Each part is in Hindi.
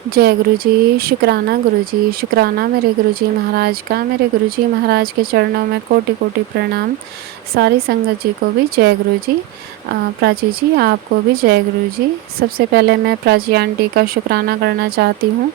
जय गुरु जी, शुक्राना मेरे गुरु जी महाराज का। मेरे गुरु जी महाराज के चरणों में कोटि कोटि प्रणाम। सारी संगत जी को भी जय गुरु जी। प्राची जी आपको भी जय गुरु जी। सबसे पहले मैं प्राची आंटी का शुक्राना करना चाहती हूँ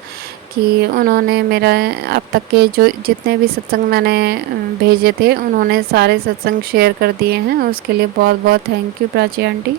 कि उन्होंने मेरा अब तक के जो जितने भी सत्संग मैंने भेजे थे उन्होंने सारे सत्संग शेयर कर दिए हैं। उसके लिए बहुत बहुत थैंक यू प्राची आंटी।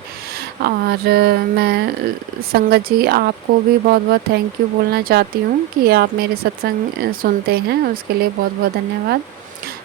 और मैं संगत जी आपको भी बहुत बहुत थैंक यू बोलना चाहती हूँ कि आप मेरे सत्संग सुनते हैं, उसके लिए बहुत बहुत धन्यवाद।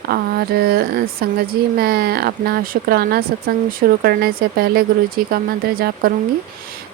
और संगत जी मैं अपना शुक्राना सत्संग शुरू करने से पहले गुरु जी का मंत्र जाप करूँगी।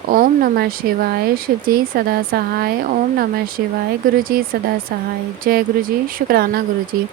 ओम नमः शिवाय, शिव जी सदा सहाय। ओम नमः शिवाय, गुरु जी सदा सहाय। जय गुरु जी, शुक्राना गुरु जी।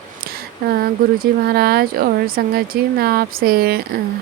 गुरु जी महाराज और संगत जी मैं आपसे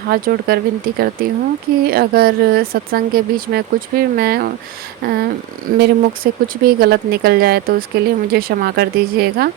हाथ जोड़कर विनती करती हूँ कि अगर सत्संग के बीच में कुछ भी मेरे मुख से कुछ भी गलत निकल जाए तो उसके लिए मुझे क्षमा कर दीजिएगा।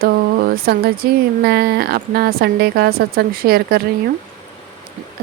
तो संगत जी मैं अपना संडे का सत्संग शेयर कर रही हूँ।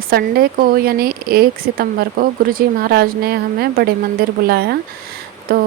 संडे को यानी 1 सितंबर को गुरुजी महाराज ने हमें बड़े मंदिर बुलाया। तो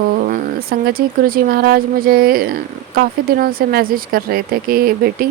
संगत जी गुरुजी महाराज मुझे काफ़ी दिनों से मैसेज कर रहे थे कि बेटी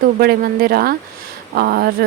तू बड़े मंदिर आ और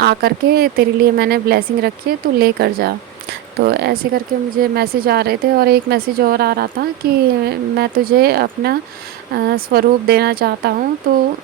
आकर के तेरे लिए मैंने ब्लेसिंग रखी है, तू लेकर जा। तो ऐसे करके मुझे मैसेज आ रहे थे और एक मैसेज और आ रहा था कि मैं तुझे अपना स्वरूप देना चाहता हूँ, तो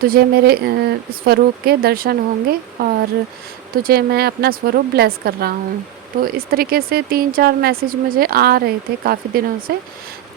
तुझे मेरे स्वरूप के दर्शन होंगे और तुझे मैं अपना स्वरूप ब्लेस कर रहा हूँ। तो इस तरीके से 3-4 मैसेज मुझे आ रहे थे काफ़ी दिनों से।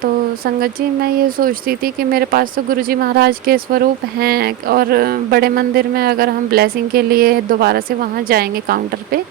तो संगत जी मैं ये सोचती थी कि मेरे पास तो गुरुजी महाराज के स्वरूप हैं और बड़े मंदिर में अगर हम ब्लेसिंग के लिए दोबारा से वहाँ जाएंगे काउंटर पे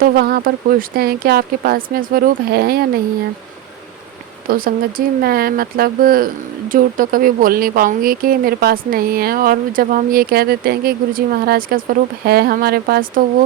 तो वहाँ पर पूछते हैं कि आपके पास में स्वरूप है या नहीं है। तो संगत जी मैं मतलब झूठ तो कभी बोल नहीं पाऊँगी कि मेरे पास नहीं है, और जब हम ये कह देते हैं कि गुरुजी महाराज का स्वरूप है हमारे पास तो वो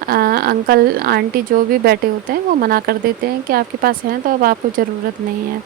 अंकल आंटी जो भी बैठे होते हैं वो मना कर देते हैं कि आपके पास हैं तो अब आपको ज़रूरत नहीं है।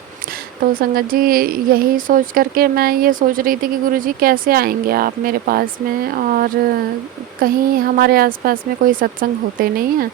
तो संगत जी यही सोच करके मैं ये सोच रही थी कि गुरुजी कैसे आएंगे आप मेरे पास में, और कहीं हमारे आसपास में कोई सत्संग होते नहीं हैं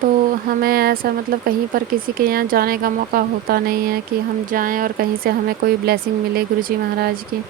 तो हमें ऐसा मतलब कहीं पर किसी के यहाँ जाने का मौका होता नहीं है कि हम जाएं और कहीं से हमें कोई ब्लेसिंग मिले गुरुजी महाराज की।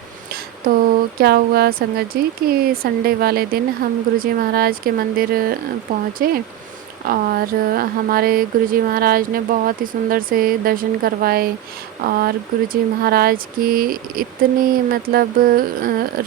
तो क्या हुआ संगत जी कि संडे वाले दिन हम गुरुजी महाराज के मंदिर पहुँचे और हमारे गुरुजी महाराज ने बहुत ही सुंदर से दर्शन करवाए। और गुरुजी महाराज की इतनी मतलब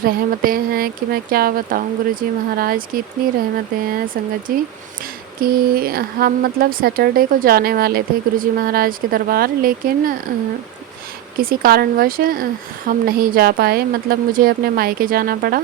रहमतें हैं कि मैं क्या बताऊं। गुरुजी महाराज की इतनी रहमतें हैं संगत जी कि हम मतलब सैटरडे को जाने वाले थे गुरुजी महाराज के दरबार, लेकिन किसी कारणवश हम नहीं जा पाए। मतलब मुझे अपने मायके जाना पड़ा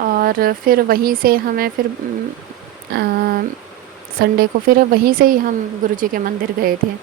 और फिर वहीं से हमें फिर संडे को फिर वहीं से ही हम गुरुजी के मंदिर गए थे।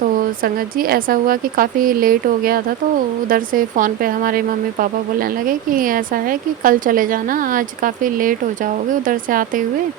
तो संगत जी ऐसा हुआ कि काफ़ी लेट हो गया था, तो उधर से फ़ोन पे हमारे मम्मी पापा बोलने लगे कि ऐसा है कि कल चले जाना, आज काफ़ी लेट हो जाओगे उधर से आते हुए,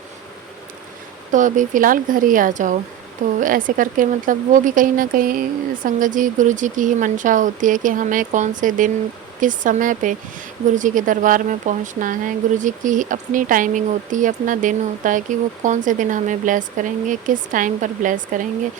तो अभी फ़िलहाल घर ही आ जाओ। तो ऐसे करके मतलब वो भी कहीं न कहीं संगत जी गुरुजी की ही मंशा होती है कि हमें कौन से दिन किस समय पे गुरुजी के दरबार में पहुंचना है। गुरुजी की अपनी टाइमिंग होती है, अपना दिन होता है कि वो कौन से दिन हमें ब्लेस करेंगे, किस टाइम पर ब्लेस करेंगे।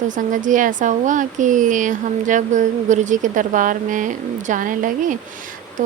तो संगत जी ऐसा हुआ कि हम जब गुरुजी के दरबार में जाने लगे तो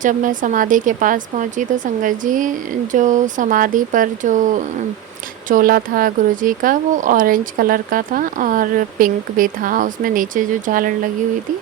जब मैं समाधि के पास पहुंची तो संगत जी जो समाधि पर जो चोला था गुरुजी का वो ऑरेंज कलर का था और पिंक भी था, उसमें नीचे जो झालर लगी हुई थी।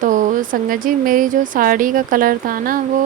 तो संगत जी मेरी जो साड़ी का कलर था ना वो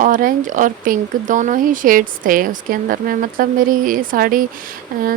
ऑरेंज और पिंक दोनों ही शेड्स थे उसके अंदर में। मतलब मेरी साड़ी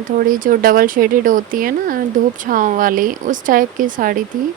थोड़ी जो डबल शेडेड होती है ना धूप छाँव वाली, उस टाइप की साड़ी थी।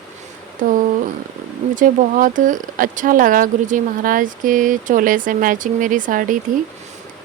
तो मुझे बहुत अच्छा लगा, गुरुजी महाराज के चोले से मैचिंग मेरी साड़ी थी।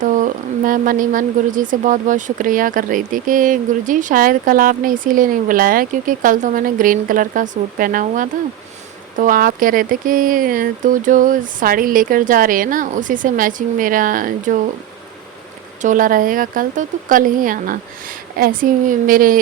तो मैं मन ही मन गुरुजी से बहुत बहुत शुक्रिया कर रही थी कि गुरुजी शायद कल आपने इसीलिए नहीं बुलाया क्योंकि कल तो मैंने ग्रीन कलर का सूट पहना हुआ था। तो आप कह रहे थे कि तू जो साड़ी लेकर जा रही है ना उसी से मैचिंग मेरा जो चोला रहेगा कल, तो तू कल ही आना। ऐसी मेरे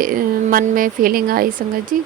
मन में फीलिंग आई संगत जी।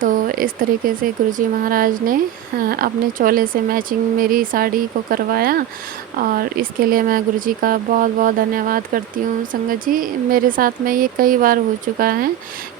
तो इस तरीके से गुरुजी महाराज ने अपने चोले से मैचिंग मेरी साड़ी को करवाया और इसके लिए मैं गुरुजी का बहुत बहुत धन्यवाद करती हूँ। संगत जी मेरे साथ में ये कई बार हो चुका है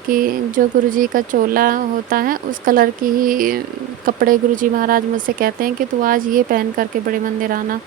कि जो गुरुजी का चोला होता है उस कलर की ही कपड़े गुरुजी महाराज मुझसे कहते हैं कि तू आज ये पहन कर के बड़े मंदिर आना।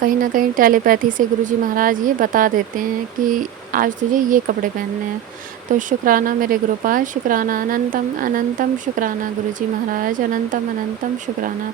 कहीं न कहीं टेलीपैथी से गुरुजी महाराज ये बता देते हैं कि आज तुझे ये कपड़े पहनने हैं। तो शुक्राना मेरे गुरुपाद, शुक्राना अनंतम अनंतम, शुक्राना गुरुजी महाराज, अनंतम अनंतम शुक्राना।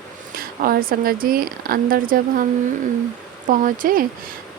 और संगत जी, अंदर जब हम पहुँचे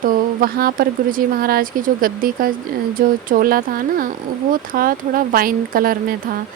तो वहाँ पर गुरुजी महाराज की जो गद्दी का जो चोला था ना, वो था थोड़ा वाइन कलर में था।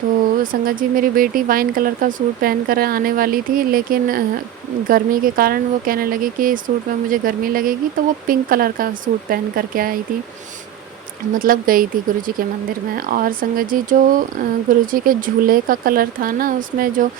तो संगत जी, मेरी बेटी वाइन कलर का सूट पहन कर आने वाली थी, लेकिन गर्मी के कारण वो कहने लगी कि इस सूट में मुझे गर्मी लगेगी, तो वो पिंक कलर का सूट पहन कर के आई थी, मतलब गई थी गुरुजी के मंदिर में। और संगत जी, जो गुरुजी के झूले का कलर था ना, उसमें जो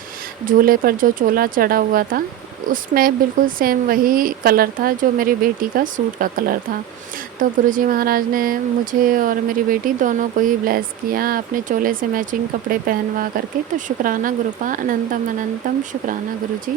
झूले पर जो चोला चढ़ा हुआ था उसमें बिल्कुल सेम वही कलर था जो मेरी बेटी का सूट का कलर था। तो गुरुजी महाराज ने मुझे और मेरी बेटी दोनों को ही ब्लेस किया अपने चोले से मैचिंग कपड़े पहनवा करके। तो शुक्राना गुरुपा, अनंतम अनंतम शुक्राना गुरुजी।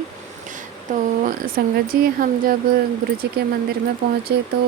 तो संगत जी, हम जब गुरुजी के मंदिर में पहुँचे तो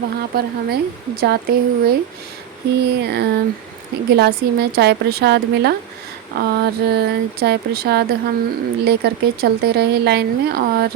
वहाँ पर हमें जाते हुए ही गिलासी में चाय प्रसाद मिला, और चाय प्रसाद हम लेकर के चलते रहे लाइन में। और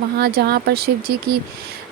वहाँ जहाँ पर शिव जी की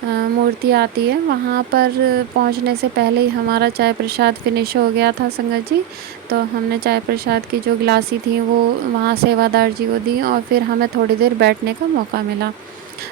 मूर्ति आती है, वहाँ पर पहुँचने से पहले ही हमारा चाय प्रसाद फिनिश हो गया था संगत जी। तो हमने चाय प्रसाद की जो गिलासी थी वो वहाँ सेवादार जी को दी, और फिर हमें थोड़ी देर बैठने का मौका मिला।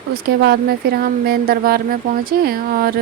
उसके बाद में फिर हम मेन दरबार में पहुँचे, और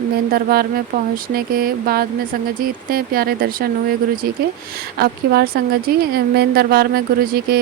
मेन दरबार में पहुँचने के बाद में संगत जी इतने प्यारे दर्शन हुए गुरुजी के। अब की बार संगत जी मेन दरबार में गुरुजी के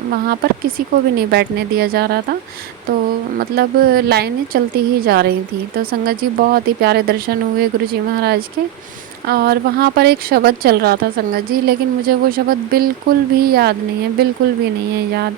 वहाँ पर किसी को भी नहीं बैठने दिया जा रहा था, तो मतलब लाइनें चलती ही जा रही थी। तो संगत जी बहुत ही प्यारे दर्शन हुए गुरुजी महाराज के। और वहाँ पर एक शब्द चल रहा था संगत जी, लेकिन मुझे वो शब्द बिल्कुल भी याद नहीं है, बिल्कुल भी नहीं है याद।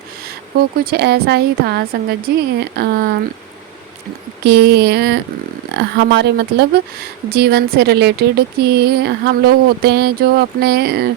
वो कुछ ऐसा ही था संगत जी कि हमारे मतलब जीवन से रिलेटेड, कि हम लोग होते हैं जो अपने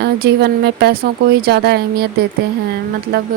जीवन में पैसों को ही ज़्यादा अहमियत देते हैं, मतलब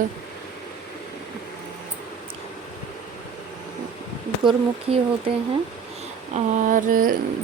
गुरुमुखी होते हैं। और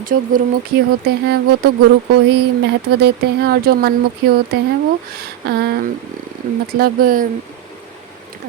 जो गुरुमुखी होते हैं वो तो गुरु को ही महत्व देते हैं, और जो मनमुखी होते हैं वो मतलब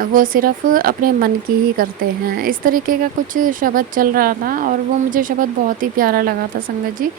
वो सिर्फ़ अपने मन की ही करते हैं। इस तरीके का कुछ शब्द चल रहा था, और वो मुझे शब्द बहुत ही प्यारा लगा था संगत जी।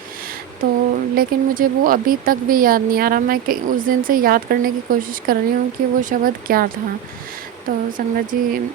तो लेकिन मुझे वो अभी तक भी याद नहीं आ रहा। मैं उस दिन से याद करने की कोशिश कर रही हूँ कि वो शब्द क्या था। तो संगत जी,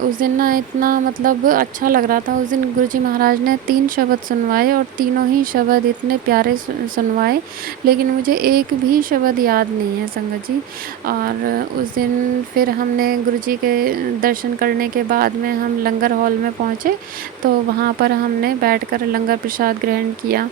उस दिन ना इतना मतलब अच्छा लग रहा था। उस दिन गुरुजी महाराज ने 3 शब्द सुनवाए, और तीनों ही शब्द इतने प्यारे सुनवाए, लेकिन मुझे एक भी शब्द याद नहीं है संगत जी। और उस दिन फिर हमने गुरुजी के दर्शन करने के बाद में हम लंगर हॉल में पहुँचे, तो वहाँ पर हमने बैठकर लंगर प्रसाद ग्रहण किया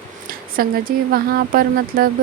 संगत जी। वहाँ पर मतलब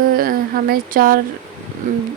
हमें 4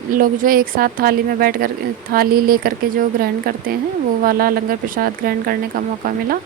लोग जो एक साथ थाली में बैठकर थाली लेकर के जो ग्रहण करते हैं, वो वाला लंगर प्रसाद ग्रहण करने का मौका मिला।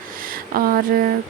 और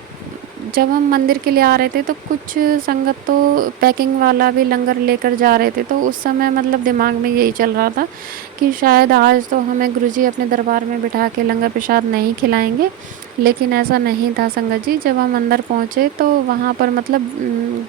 जब हम मंदिर के लिए आ रहे थे तो कुछ संगत तो पैकिंग वाला भी लंगर लेकर जा रहे थे, तो उस समय मतलब दिमाग में यही चल रहा था कि शायद आज तो हमें गुरुजी अपने दरबार में बिठा के लंगर प्रसाद नहीं खिलाएंगे। लेकिन ऐसा नहीं था संगत जी। जब हम अंदर पहुँचे तो वहाँ पर मतलब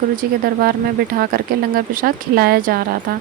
गुरुजी के दरबार में बिठा करके लंगर प्रसाद खिलाया जा रहा था।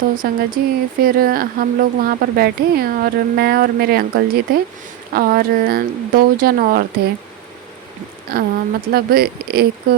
तो संगत जी फिर हम लोग वहाँ पर बैठे, और मैं और मेरे अंकल जी थे, और 2 जन और थे। मतलब एक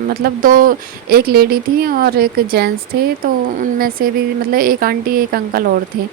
मतलब 2, एक लेडी थी और एक जेंट्स थे। तो उनमें से भी मतलब एक आंटी एक अंकल और थे,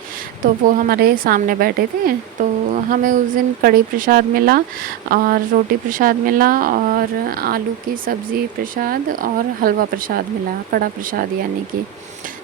तो वो हमारे सामने बैठे थे। तो हमें उस दिन कढ़ी प्रसाद मिला, और रोटी प्रसाद मिला, और आलू की सब्ज़ी प्रसाद, और हलवा प्रसाद मिला, कड़ा प्रसाद यानी कि।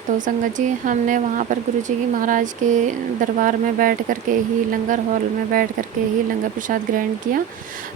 तो संगत जी हमने वहाँ पर गुरुजी की महाराज के दरबार में बैठ कर के ही, लंगर हॉल में बैठ कर के ही लंगर प्रसाद ग्रहण किया।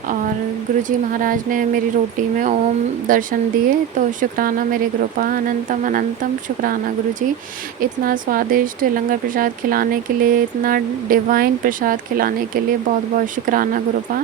और गुरुजी महाराज ने मेरी रोटी में ओम दर्शन दिए। तो शुक्राना मेरे गुरुपा, अनंतम अनंतम शुक्राना गुरुजी, इतना स्वादिष्ट लंगर प्रसाद खिलाने के लिए, इतना डिवाइन प्रसाद खिलाने के लिए बहुत बहुत शुक्राना गुरुपा।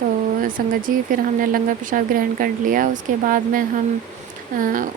तो संगत जी फिर हमने लंगर प्रसाद ग्रहण कर लिया। उसके बाद में हम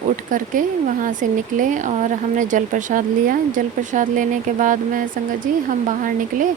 उठ करके वहाँ से निकले, और हमने जल प्रसाद लिया। जल प्रसाद लेने के बाद में संगत जी हम बाहर निकले,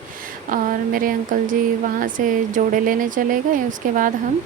और मेरे अंकल जी वहाँ से जोड़े लेने चले गए। उसके बाद हम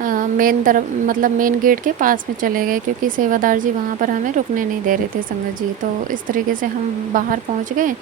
मतलब मेन गेट के पास में चले गए, क्योंकि सेवादार जी वहाँ पर हमें रुकने नहीं दे रहे थे संगत जी। तो इस तरीके से हम बाहर पहुँच गए।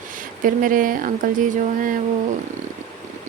फिर मेरे अंकल जी जो हैं वो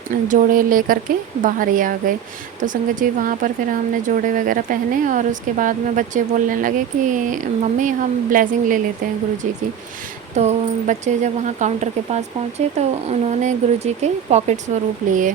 जोड़े ले कर के बाहर ही आ गए। तो संगत जी वहाँ पर फिर हमने जोड़े वगैरह पहने, और उसके बाद में बच्चे बोलने लगे कि मम्मी हम ब्लेसिंग ले लेते हैं गुरुजी की। तो बच्चे जब वहाँ काउंटर के पास पहुँचे तो उन्होंने गुरुजी के पॉकेट स्वरूप लिए।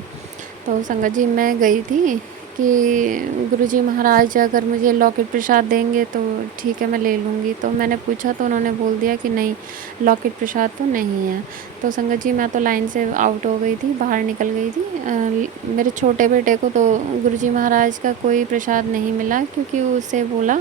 तो संगत जी मैं गई थी कि गुरुजी महाराज अगर मुझे लॉकेट प्रसाद देंगे तो ठीक है, मैं ले लूँगी। तो मैंने पूछा तो उन्होंने बोल दिया कि नहीं, लॉकेट प्रसाद तो नहीं है। तो संगत जी मैं तो लाइन से आउट हो गई थी, बाहर निकल गई थी। मेरे छोटे बेटे को तो गुरुजी महाराज का कोई प्रसाद नहीं मिला, क्योंकि उससे बोला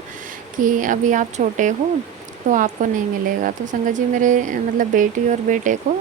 कि अभी आप छोटे हो तो आपको नहीं मिलेगा। तो संगत जी मेरे मतलब बेटी और बेटे को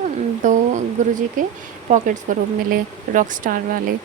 2 गुरुजी के पॉकेट स्वरूप मिले, रॉक स्टार वाले।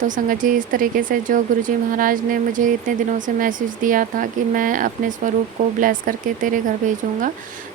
तो संगत जी इस तरीके से जो गुरुजी महाराज ने मुझे इतने दिनों से मैसेज दिया था कि मैं अपने स्वरूप को ब्लेस करके तेरे घर भेजूँगा,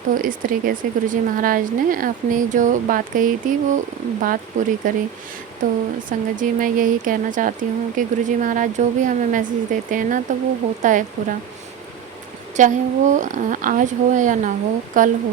तो इस तरीके से गुरुजी महाराज ने अपनी जो बात कही थी वो बात पूरी करी। तो संगत जी मैं यही कहना चाहती हूँ कि गुरुजी महाराज जो भी हमें मैसेज देते हैं ना, तो वो होता है पूरा। चाहे वो आज हो या ना हो, कल हो,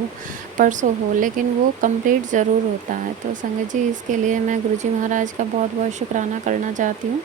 परसों हो, लेकिन वो कंप्लीट ज़रूर होता है। तो संगत जी इसके लिए मैं गुरुजी महाराज का बहुत बहुत शुक्राना करना चाहती हूँ।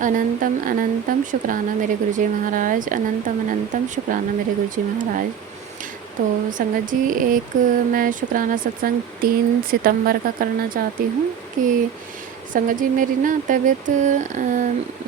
अनंतम अनंतम शुक्राना मेरे गुरुजी महाराज, अनंतम अनंतम शुक्राना मेरे गुरुजी महाराज। तो संगत जी एक मैं शुक्राना सत्संग 3 सितंबर का करना चाहती हूँ कि संगत जी मेरी ना तबीयत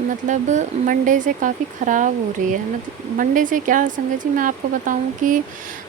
मतलब मंडे से काफ़ी ख़राब हो रही है। मतलब मंडे से क्या संगत जी मैं आपको बताऊँ कि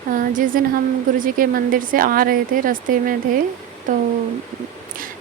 जिस दिन हम गुरुजी के मंदिर से आ रहे थे, रास्ते में थे, तो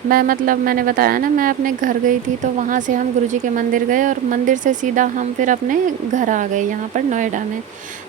मैं मतलब मैंने बताया ना मैं अपने घर गई थी, तो वहाँ से हम गुरुजी के मंदिर गए और मंदिर से सीधा हम फिर अपने घर आ गए यहाँ पर नोएडा में।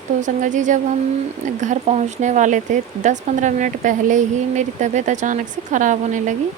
तो संगत जी जब हम घर पहुँचने वाले थे 10-15 मिनट पहले ही मेरी तबीयत अचानक से ख़राब होने लगी,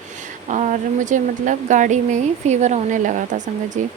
और मुझे मतलब गाड़ी में ही फ़ीवर होने लगा था संगत जी।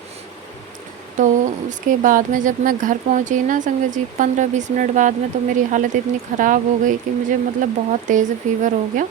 तो उसके बाद में जब मैं घर पहुंची ना संगत जी 15-20 मिनट बाद में, तो मेरी हालत इतनी ख़राब हो गई कि मुझे मतलब बहुत तेज़ फ़ीवर हो गया,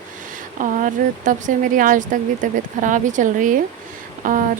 और तब से मेरी आज तक भी तबीयत ख़राब ही चल रही है। और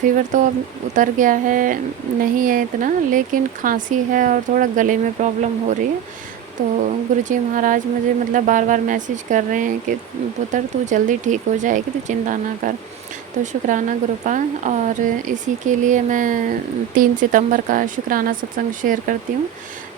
फ़ीवर तो अब उतर गया है, नहीं है इतना, लेकिन खांसी है और थोड़ा गले में प्रॉब्लम हो रही है। तो गुरुजी महाराज मुझे मतलब बार बार मैसेज कर रहे हैं कि पुत्र तू जल्दी ठीक हो जाएगी, तू चिंता ना कर। तो शुक्राना गुरुपा। और इसी के लिए मैं 3 सितंबर का शुक्राना सत्संग शेयर करती हूँ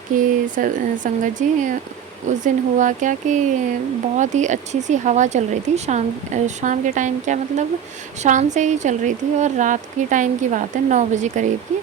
कि संगत जी उस दिन हुआ क्या कि बहुत ही अच्छी सी हवा चल रही थी शाम के टाइम, क्या मतलब शाम से ही चल रही थी, और रात की टाइम की बात है 9 बजे करीब की।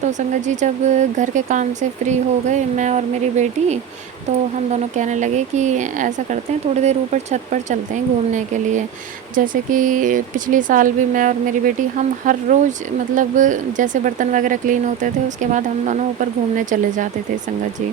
तो संगत जी जब घर के काम से फ्री हो गए मैं और मेरी बेटी, तो हम दोनों कहने लगे कि ऐसा करते हैं थोड़ी देर ऊपर छत पर चलते हैं घूमने के लिए। जैसे कि पिछले साल भी मैं और मेरी बेटी हम हर रोज़ मतलब जैसे बर्तन वगैरह क्लीन होते थे उसके बाद हम दोनों ऊपर घूमने चले जाते थे संगत जी।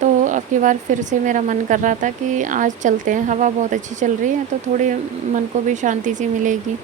तो अब की बार फिर से मेरा मन कर रहा था कि आज चलते हैं, हवा बहुत अच्छी चल रही है तो थोड़ी मन को भी शांति सी मिलेगी।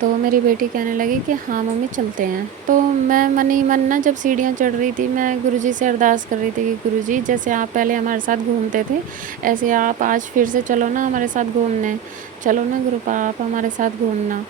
तो मेरी बेटी कहने लगी कि हाँ मम्मी चलते हैं। तो मैं मन ही मन ना जब सीढ़ियाँ चढ़ रही थी मैं गुरुजी से अरदास कर रही थी कि गुरुजी जैसे आप पहले हमारे साथ घूमते थे, ऐसे आप आज फिर से चलो ना हमारे साथ घूमने, चलो ना गुरुपा आप हमारे साथ घूमना।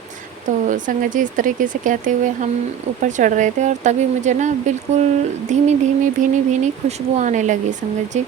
तो संगत जी इस तरीके से कहते हुए हम ऊपर चढ़ रहे थे, और तभी मुझे ना बिल्कुल धीमी धीमी भीनी भीनी खुशबू आने लगी संगत जी।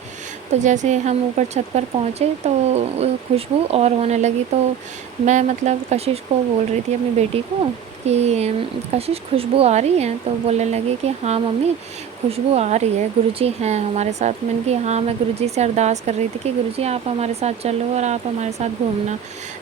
तो जैसे हम ऊपर छत पर पहुँचे तो खुशबू और होने लगी। तो मैं मतलब कशिश को बोल रही थी अपनी बेटी को कि कशिश खुशबू आ रही है, तो बोलने लगी कि हाँ मम्मी खुशबू आ रही है, गुरुजी हैं हमारे साथ। मैंने कि हाँ मैं गुरुजी से अरदास कर रही थी कि गुरुजी आप हमारे साथ चलो और आप हमारे साथ घूमना।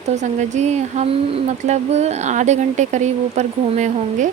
तो संगत जी हम मतलब आधे घंटे करीब ऊपर घूमे होंगे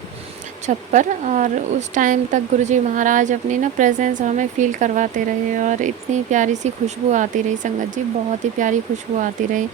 छत पर, और उस टाइम तक गुरुजी महाराज अपनी ना प्रेजेंस हमें फ़ील करवाते रहे, और इतनी प्यारी सी खुशबू आती रही संगत जी, बहुत ही प्यारी खुशबू आती रही।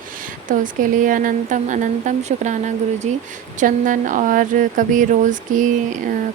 तो उसके लिए अनंतम अनंतम शुक्राना गुरुजी। चंदन और कभी रोज़ की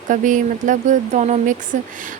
कभी मतलब दोनों मिक्स,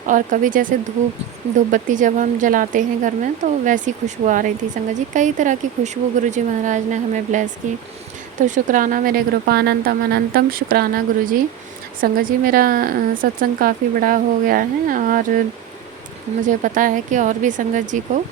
और कभी जैसे धूप बत्ती जब हम जलाते हैं घर में तो वैसी खुशबू आ रही थी संगत जी। कई तरह की खुशबू गुरुजी महाराज ने हमें ब्लेस की। तो शुक्राना मेरे गुरुपा, अनंतम अनंतम शुक्राना गुरुजी। संगत जी मेरा सत्संग काफ़ी बड़ा हो गया है, और मुझे पता है कि और भी संगत जी को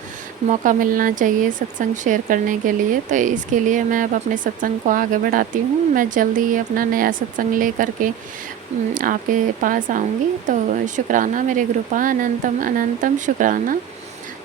मौका मिलना चाहिए सत्संग शेयर करने के लिए, तो इसके लिए मैं अब अपने सत्संग को आगे बढ़ाती हूँ। मैं जल्दी ही अपना नया सत्संग ले करके आपके पास आऊँगी। तो शुक्राना मेरे गुरुपा, अनंतम अनंतम शुक्राना।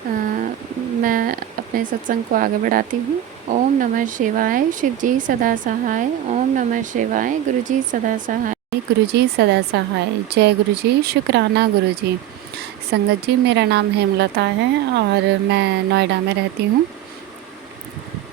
मैं अपने सत्संग को आगे बढ़ाती हूँ। ओम नमः शिवाय, शिव जी सदा सहाय। ओम नमः शिवाय, गुरु जी सदा सहाय, गुरु जी सदा सहाय। जय गुरु जी, शुक्राना गुरु जी। संगत जी, मेरा नाम हेमलता है और मैं नोएडा में रहती हूँ।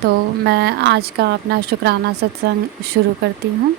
तो मैं आज का अपना शुक्राना सत्संग शुरू करती हूँ।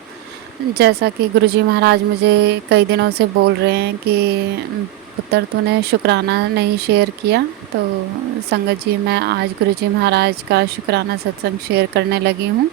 जैसा कि गुरुजी महाराज मुझे कई दिनों से बोल रहे हैं कि पुत्र तूने शुक्राना नहीं शेयर किया, तो संगत जी मैं आज गुरुजी महाराज का शुक्राना सत्संग शेयर करने लगी हूँ।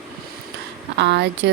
आज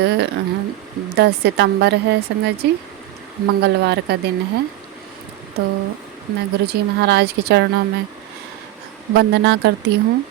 10 सितंबर है संगत जी, मंगलवार का दिन है। तो मैं गुरुजी महाराज के चरणों में वंदना करती हूँ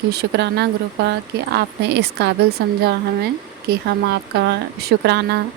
कि शुक्राना गुरुपा कि आपने इस काबिल समझा हमें कि हम आपका शुक्राना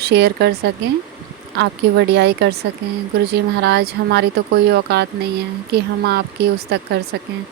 शेयर कर सकें, आपकी वडियाई कर सकें। गुरुजी महाराज, हमारी तो कोई औकात नहीं है कि हम आपकी उस तक कर सकें।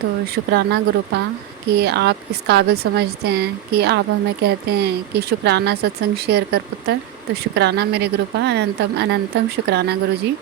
तो शुक्राना गुरुपा कि आप इस काबिल समझते हैं कि आप हमें कहते हैं कि शुक्राना सत्संग शेयर कर पुत्र। तो शुक्राना मेरे गुरुपा, अनंतम अनंतम शुक्राना गुरुजी।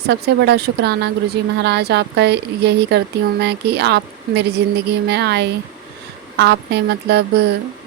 सबसे बड़ा शुक्राना गुरुजी महाराज आपका यही करती हूँ मैं कि आप मेरी ज़िंदगी में आए। आपने मतलब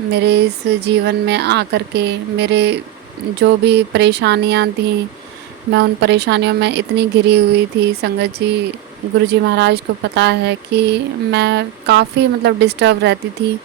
मेरे इस जीवन में आकर के मेरे जो भी परेशानियाँ थीं, मैं उन परेशानियों में इतनी घिरी हुई थी संगत जी। गुरुजी महाराज को पता है कि मैं काफ़ी मतलब डिस्टर्ब रहती थी,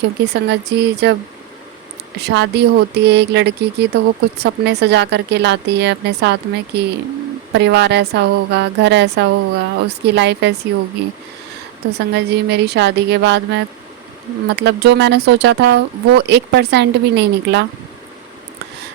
क्योंकि संगत जी जब शादी होती है एक लड़की की तो वो कुछ सपने सजा करके लाती है अपने साथ में कि परिवार ऐसा होगा, घर ऐसा होगा, उसकी लाइफ ऐसी होगी। तो संगत जी मेरी शादी के बाद मैं मतलब जो मैंने सोचा था वो 1% भी नहीं निकला।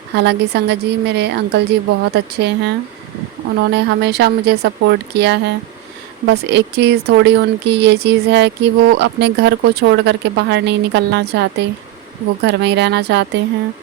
हालांकि संगत जी मेरे अंकल जी बहुत अच्छे हैं, उन्होंने हमेशा मुझे सपोर्ट किया है। बस एक चीज़ थोड़ी उनकी ये चीज़ है कि वो अपने घर को छोड़ कर के बाहर नहीं निकलना चाहते, वो घर में ही रहना चाहते हैं।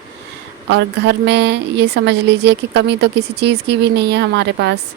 और घर में ये समझ लीजिए कि कमी तो किसी चीज़ की भी नहीं है हमारे पास।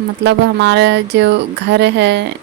मतलब हमारा जो घर है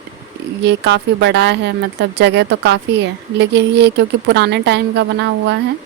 ये काफ़ी बड़ा है, मतलब जगह तो काफ़ी है, लेकिन ये क्योंकि पुराने टाइम का बना हुआ है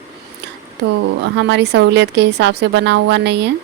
तो हमारी सहूलियत के हिसाब से बना हुआ नहीं है।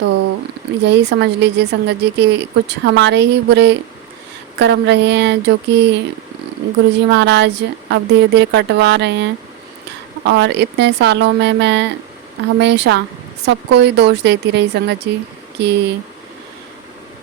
तो यही समझ लीजिए संगत जी कि कुछ हमारे ही बुरे कर्म रहे हैं जो कि गुरुजी महाराज अब धीरे धीरे कटवा रहे हैं। और इतने सालों में मैं हमेशा सबको ही दोष देती रही संगत जी कि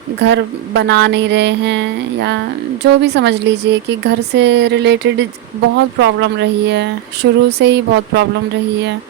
घर बना नहीं रहे हैं, या जो भी समझ लीजिए कि घर से रिलेटेड बहुत प्रॉब्लम रही है, शुरू से ही बहुत प्रॉब्लम रही है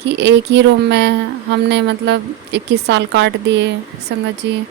कि एक ही रूम में हमने मतलब 21 साल काट दिए संगत जी।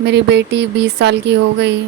मेरी बेटी 20 साल की हो गई,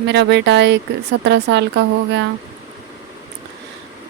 मेरा बेटा एक 17 साल का हो गया,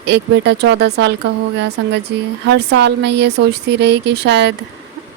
एक बेटा 14 साल का हो गया संगत जी। हर साल मैं ये सोचती रही कि शायद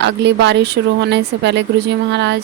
अगली बारिश शुरू होने से पहले, गुरुजी महाराज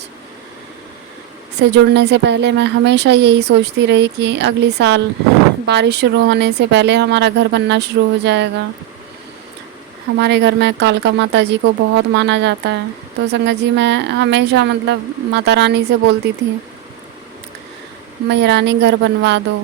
से जुड़ने से पहले मैं हमेशा यही सोचती रही कि अगली साल बारिश शुरू होने से पहले हमारा घर बनना शुरू हो जाएगा। हमारे घर में कालका माता जी को बहुत माना जाता है, तो संगत जी मैं हमेशा मतलब माता रानी से बोलती थी, मैया रानी घर बनवा दो,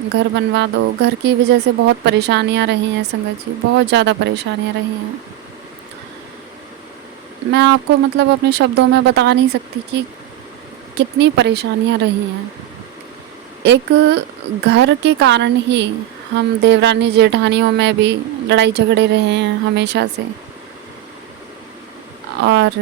घर बनवा दो। घर की वजह से बहुत परेशानियां रही हैं संगत जी, बहुत ज़्यादा परेशानियां रही हैं। मैं आपको मतलब अपने शब्दों में बता नहीं सकती कि कितनी परेशानियां रही हैं। एक घर के कारण ही हम देवरानी जेठानियों में भी लड़ाई झगड़े रहे हैं हमेशा से। और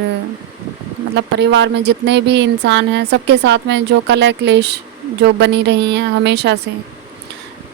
मतलब परिवार में जितने भी इंसान हैं सबके साथ में जो कलह क्लेश जो बनी रही हैं हमेशा से,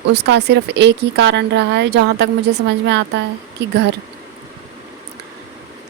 उसका सिर्फ एक ही कारण रहा है जहाँ तक मुझे समझ में आता है कि घर।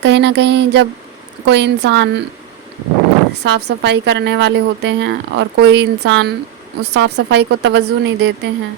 कहीं ना कहीं जब कोई इंसान साफ़ सफाई करने वाले होते हैं और कोई इंसान उस साफ़ सफाई को तवज्जो नहीं देते हैं,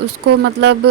उसको मतलब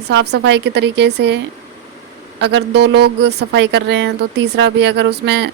साफ़ सफाई के तरीके से अगर 2 लोग सफाई कर रहे हैं तो तीसरा भी अगर उसमें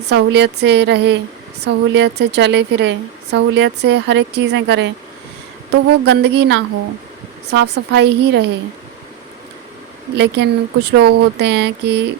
सहूलियत से रहे, सहूलियत से चले फिरे, सहूलियत से हर एक चीज़ें करें, तो वो गंदगी ना हो, साफ़ सफाई ही रहे। लेकिन कुछ लोग होते हैं कि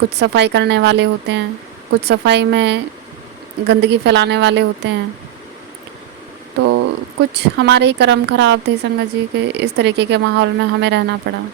कुछ सफाई करने वाले होते हैं, कुछ सफाई में गंदगी फैलाने वाले होते हैं। तो कुछ हमारे ही कर्म खराब थे संगत जी के, इस तरीके के माहौल में हमें रहना पड़ा।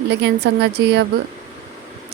लेकिन संगत जी अब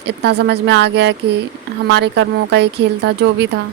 इतना समझ में आ गया कि हमारे कर्मों का ही खेल था, जो भी था।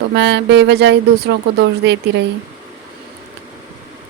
तो मैं बेवजह ही दूसरों को दोष देती रही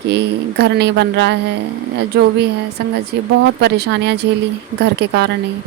कि घर नहीं बन रहा है या जो भी है। संगत जी बहुत परेशानियां झेली घर के कारण ही।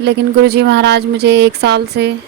लेकिन गुरुजी महाराज मुझे 1 साल से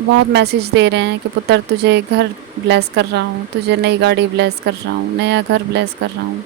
बहुत मैसेज दे रहे हैं कि पुत्र तुझे घर ब्लेस कर रहा हूँ, तुझे नई गाड़ी ब्लेस कर रहा हूँ, नया घर ब्लेस कर रहा हूँ।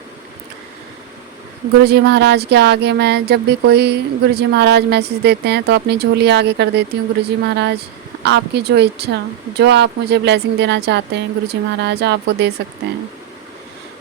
गुरुजी महाराज के आगे मैं जब भी कोई गुरुजी महाराज मैसेज देते हैं तो अपनी झोली आगे कर देती हूँ। गुरुजी महाराज आपकी जो इच्छा, जो आप मुझे ब्लेसिंग देना चाहते हैं गुरुजी महाराज आप वो दे सकते हैं।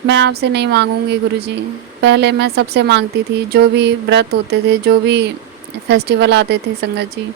मैं आपसे नहीं मांगूंगी गुरुजी। पहले मैं सबसे मांगती थी, जो भी व्रत होते थे, जो भी फेस्टिवल आते थे संगत जी,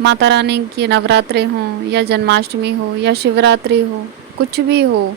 माता रानी के नवरात्रे हों या जन्माष्टमी हो या शिवरात्रि हो, कुछ भी हो,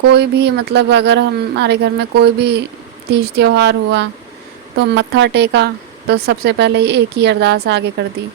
कोई भी मतलब अगर हमारे घर में कोई भी तीज त्यौहार हुआ तो मत्था टेका तो सबसे पहले ही एक ही अरदास आगे कर दी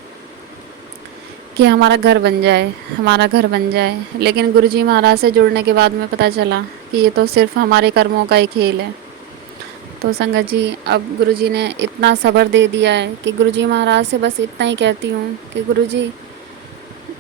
कि हमारा घर बन जाए, हमारा घर बन जाए। लेकिन गुरुजी महाराज से जुड़ने के बाद में पता चला कि ये तो सिर्फ हमारे कर्मों का ही खेल है। तो संगत जी अब गुरुजी ने इतना सब्र दे दिया है कि गुरुजी महाराज से बस इतना ही कहती हूँ कि गुरुजी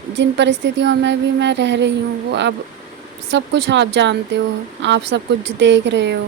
जिन परिस्थितियों में भी मैं रह रही हूँ वो अब सब कुछ आप जानते हो, आप सब कुछ देख रहे हो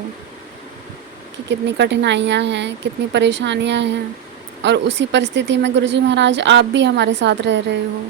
कि कितनी कठिनाइयाँ हैं, कितनी परेशानियाँ हैं। और उसी परिस्थिति में गुरुजी महाराज आप भी हमारे साथ रह रहे हो।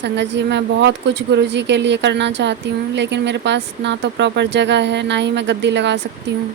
संगत जी मैं बहुत कुछ गुरुजी के लिए करना चाहती हूँ, लेकिन मेरे पास ना तो प्रॉपर जगह है, ना ही मैं गद्दी लगा सकती हूँ।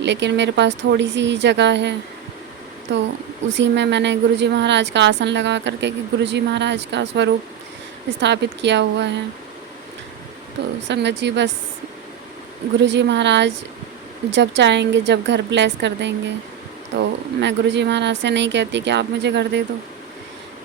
लेकिन मेरे पास थोड़ी सी ही जगह है, तो उसी में मैंने गुरुजी महाराज का आसन लगा करके कि गुरुजी महाराज का स्वरूप स्थापित किया हुआ है। तो संगत जी बस गुरुजी महाराज जब चाहेंगे, जब घर ब्लेस कर देंगे, तो मैं गुरुजी महाराज से नहीं कहती कि आप मुझे घर दे दो।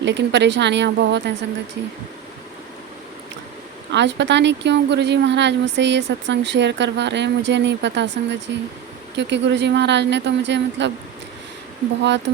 लेकिन परेशानियाँ बहुत हैं संगत जी। आज पता नहीं क्यों गुरुजी महाराज मुझसे ये सत्संग शेयर करवा रहे हैं, मुझे नहीं पता संगत जी। क्योंकि गुरुजी महाराज ने तो मुझे बहुत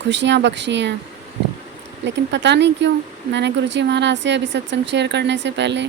खुशियाँ बख्शी हैं। लेकिन पता नहीं क्यों मैंने गुरुजी महाराज से अभी सत्संग शेयर करने से पहले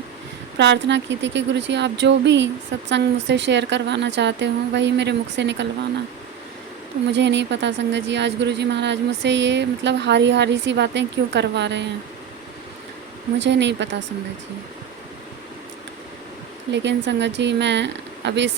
प्रार्थना की थी कि गुरुजी आप जो भी सत्संग मुझसे शेयर करवाना चाहते हो वही मेरे मुख से निकलवाना। तो मुझे नहीं पता संगत जी आज गुरुजी महाराज मुझसे ये हारी हारी सी बातें क्यों करवा रहे हैं, मुझे नहीं पता संगत जी। लेकिन संगत जी मैं अब इस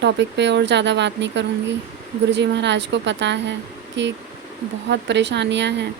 टॉपिक पे और ज़्यादा बात नहीं करूँगी। गुरुजी महाराज को पता है कि बहुत परेशानियाँ हैं।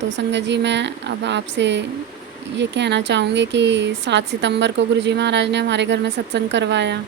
तो संगत जी मैं अब आपसे ये कहना चाहूँगी कि 7 सितंबर को गुरुजी महाराज ने हमारे घर में सत्संग करवाया।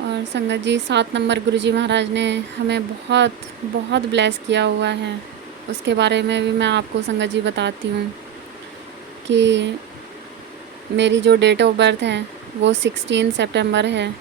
और संगत जी 7 नंबर गुरुजी महाराज ने हमें बहुत ब्लेस किया हुआ है। उसके बारे में भी मैं आपको संगत जी बताती हूँ कि मेरी जो डेट ऑफ बर्थ है वो 16 सितंबर है,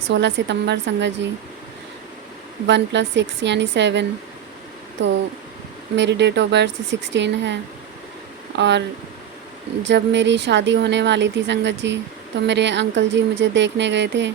16 सितंबर संगत जी, 1 + 6 यानी 7। तो मेरी डेट ऑफ बर्थ 16 है। और जब मेरी शादी होने वाली थी संगत जी, तो मेरे अंकल जी मुझे देखने गए थे।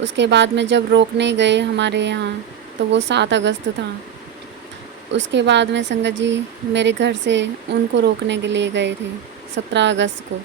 उसके बाद में जब रोकने गए हमारे यहाँ तो वो 7 अगस्त था। उसके बाद में संगत जी मेरे घर से उनको रोकने के लिए गए थे 17 अगस्त को।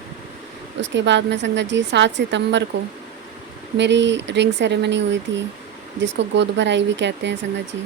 उसके बाद में संगत जी 7 सितंबर को मेरी रिंग सेरेमनी हुई थी, जिसको गोद भराई भी कहते हैं संगत जी।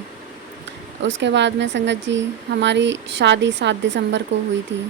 उसके बाद में संगत जी हमारी शादी 7 दिसंबर को हुई थी।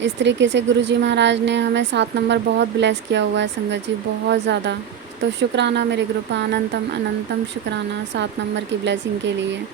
इस तरीके से गुरुजी महाराज ने हमें 7 नंबर बहुत ब्लेस किया हुआ है संगत जी, बहुत ज़्यादा। तो शुक्राना मेरे गुरु का, अनंतम अनंतम शुक्राना 7 नंबर की ब्लेसिंग के लिए।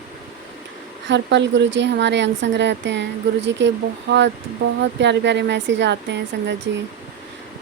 हर पल गुरुजी हमारे अंग संग रहते हैं। गुरुजी के बहुत प्यारे प्यारे मैसेज आते हैं संगत जी।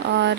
और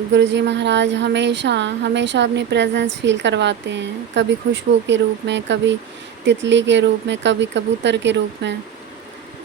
गुरुजी महाराज हमेशा अपनी प्रेजेंस फील करवाते हैं, कभी खुशबू के रूप में, कभी तितली के रूप में, कभी कबूतर के रूप में।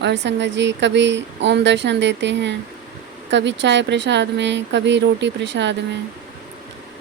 और संगत जी कभी ओम दर्शन देते हैं, कभी चाय प्रसाद में, कभी रोटी प्रसाद में।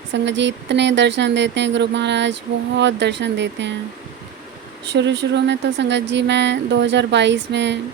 संगत जी इतने दर्शन देते हैं गुरु महाराज, बहुत दर्शन देते हैं। शुरू में तो संगत जी मैं 2022 में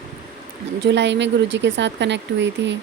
जुलाई में गुरुजी के साथ कनेक्ट हुई थी,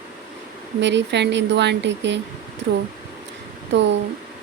मेरी फ्रेंड इंदु आंटी के। थ्रू। तो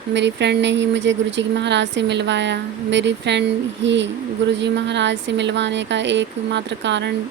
मेरी फ्रेंड ने ही मुझे गुरुजी महाराज से मिलवाया। मेरी फ्रेंड ही गुरुजी महाराज से मिलवाने का एकमात्र कारण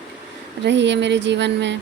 रही है मेरे जीवन में।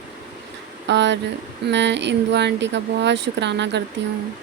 और मैं इंदु आंटी का बहुत शुक्राना करती हूँ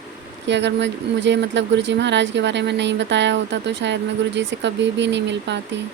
कि अगर मुझे मतलब गुरुजी महाराज के बारे में नहीं बताया होता तो शायद मैं गुरुजी से कभी भी नहीं मिल पाती।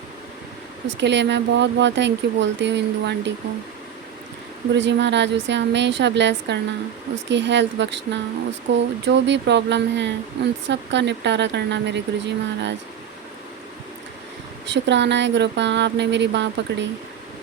उसके लिए मैं बहुत बहुत थैंक यू बोलती हूँ इंदु आंटी को। गुरुजी महाराज उसे हमेशा ब्लेस करना, उसकी हेल्थ बख्शना, उसको जो भी प्रॉब्लम है उन सब का निपटारा करना मेरे गुरुजी महाराज। शुक्राना है गुरुपा, आपने मेरी बाँह पकड़ी।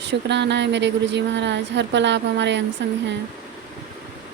शुक्राना है मेरे गुरुजी महाराज, हर पल आप हमारे अंग संग हैं।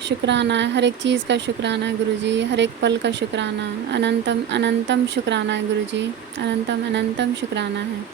शुक्राना है, हर एक चीज़ का शुक्राना है गुरुजी, हर एक पल का शुक्राना। अनंतम अनंतम शुक्राना है गुरुजी, अनंतम अनंतम शुक्राना है।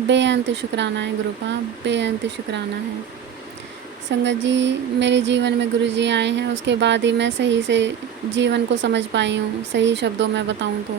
बेअंत शुक्राना है गुरुपा, बेअंत शुक्राना है। संगत जी, मेरे जीवन में गुरुजी आए हैं उसके बाद ही मैं सही से जीवन को समझ पाई हूँ, सही शब्दों में बताऊँ तो।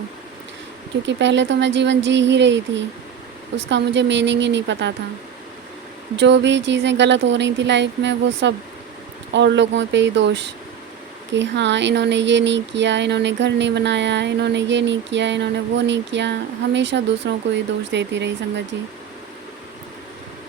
क्योंकि पहले तो मैं जीवन जी ही रही थी, उसका मुझे मीनिंग ही नहीं पता था। जो भी चीज़ें गलत हो रही थी लाइफ में वो सब और लोगों पे ही दोष, कि हाँ इन्होंने ये नहीं किया, इन्होंने घर नहीं बनाया, इन्होंने ये नहीं किया, इन्होंने वो नहीं किया, हमेशा दूसरों को ही दोष देती रही संगत जी।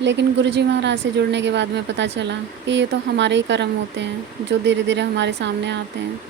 लेकिन गुरुजी महाराज से जुड़ने के बाद में पता चला कि ये तो हमारे ही कर्म होते हैं जो धीरे धीरे हमारे सामने आते हैं।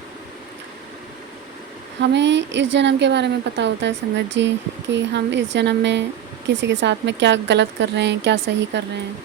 हमें इस जन्म के बारे में पता होता है संगत जी कि हम इस जन्म में किसी के साथ में क्या गलत कर रहे हैं, क्या सही कर रहे हैं।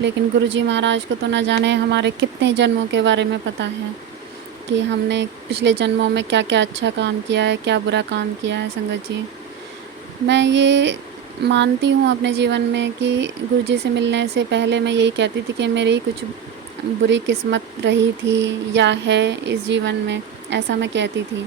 लेकिन गुरुजी महाराज को तो न जाने हमारे कितने जन्मों के बारे में पता है कि हमने पिछले जन्मों में क्या क्या अच्छा काम किया है, क्या बुरा काम किया है। संगत जी, मैं ये मानती हूँ अपने जीवन में कि गुरुजी से मिलने से पहले मैं यही कहती थी कि मेरी कुछ बुरी किस्मत रही थी या है इस जीवन में, ऐसा मैं कहती थी।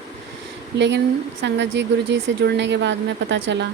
लेकिन संगत जी, गुरुजी से जुड़ने के बाद में पता चला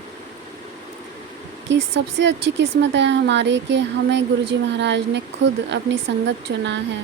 कि सबसे अच्छी किस्मत है हमारी कि हमें गुरुजी महाराज ने खुद अपनी संगत चुना है।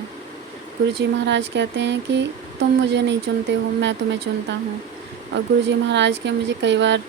गुरुजी महाराज कहते हैं कि तुम मुझे नहीं चुनते हो, मैं तुम्हें चुनता हूँ। और गुरुजी महाराज के मुझे कई बार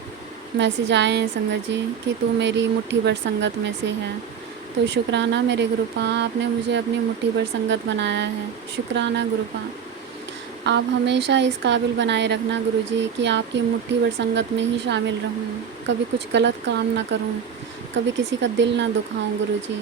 मैसेज आए हैं संगत जी कि तू मेरी मुट्ठी भर संगत में से है। तो शुक्राना मेरे गुरुपा, आपने मुझे अपनी मुट्ठी भर संगत बनाया है। शुक्राना गुरुपा, आप हमेशा इस काबिल बनाए रखना गुरुजी कि आपकी मुट्ठी भर संगत में ही शामिल रहूं, कभी कुछ गलत काम ना करूं, कभी किसी का दिल ना दुखाऊं गुरुजी।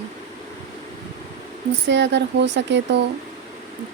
मुझसे अगर हो सके तो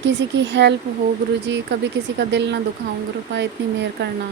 किसी की हेल्प हो गुरुजी, कभी किसी का दिल ना दुखाऊं गुरुपा, इतनी मेहर करना।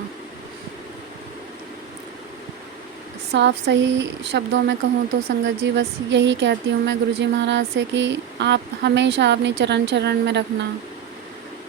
साफ सही शब्दों में कहूँ तो संगत जी बस यही कहती हूँ मैं गुरुजी महाराज से कि आप हमेशा अपनी चरण चरण में रखना।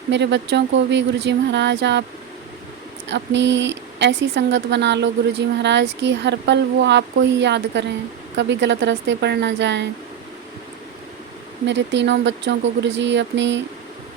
मेरे बच्चों को भी गुरुजी महाराज आप अपनी ऐसी संगत बना लो गुरुजी महाराज की हर पल वो आपको ही याद करें, कभी गलत रास्ते पर ना जाएं। मेरे तीनों बच्चों को गुरुजी अपनी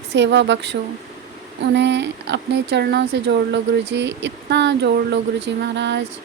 सेवा बख्शो, उन्हें अपने चरणों से जोड़ लो गुरुजी, इतना जोड़ लो गुरुजी महाराज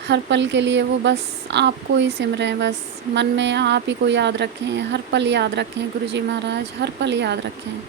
हर पल के लिए वो बस आपको ही सिमरें, बस मन में आप ही को याद रखें, हर पल याद रखें गुरुजी महाराज, हर पल याद रखें।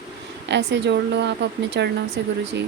ऐसे जोड़ लो आप अपने चरणों से गुरुजी।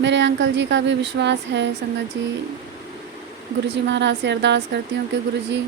मेरे अंकल जी का भी विश्वास है संगत जी, गुरुजी महाराज से अरदास करती हूँ कि गुरुजी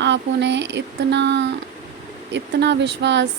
आप उन्हें इतना इतना विश्वास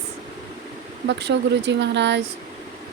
बख्शो गुरुजी महाराज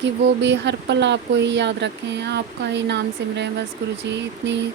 कि वो भी हर पल आपको ही याद रखें, आपका ही नाम सिमरें बस गुरुजी। इतनी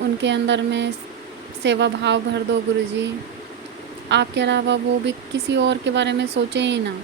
उनके अंदर में सेवा भाव भर दो गुरुजी, आपके अलावा वो भी किसी और के बारे में सोचें ही ना।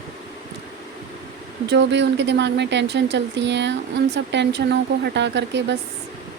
जो भी उनके दिमाग में टेंशन चलती हैं उन सब टेंशनों को हटा करके बस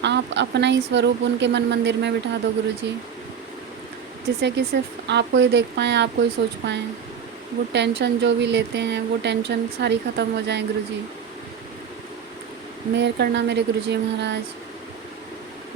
आप अपना ही स्वरूप उनके मन मंदिर में बिठा दो गुरुजी, जिससे कि सिर्फ आपको ही देख पाएँ, आपको ही सोच पाएँ। वो टेंशन जो भी लेते हैं वो टेंशन सारी ख़त्म हो जाए गुरुजी। मेहर करना मेरे गुरुजी महाराज।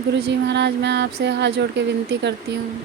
गुरुजी महाराज, मैं आपसे हाथ जोड़ के विनती करती हूँ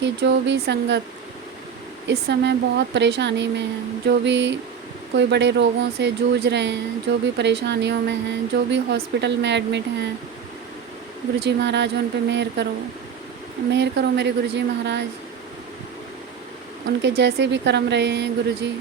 कि जो भी संगत इस समय बहुत परेशानी में है, जो भी कोई बड़े रोगों से जूझ रहे हैं, जो भी परेशानियों में हैं, जो भी हॉस्पिटल में एडमिट हैं, गुरुजी महाराज उन पे मेहर करो, मेहर करो मेरे गुरुजी महाराज। उनके जैसे भी कर्म रहे हैं गुरुजी,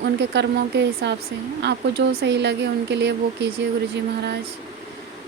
उनके कर्मों के हिसाब से आपको जो सही लगे उनके लिए वो कीजिए गुरुजी महाराज।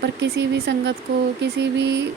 पर किसी भी संगत को, किसी भी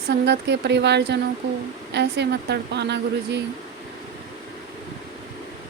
संगत के परिवारजनों को ऐसे मत तड़पाना गुरुजी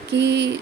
कि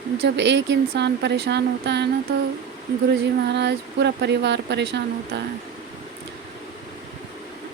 जब एक इंसान परेशान होता है ना, तो गुरुजी महाराज पूरा परिवार परेशान होता है।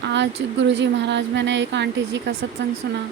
आज गुरुजी महाराज मैंने एक आंटी जी का सत्संग सुना।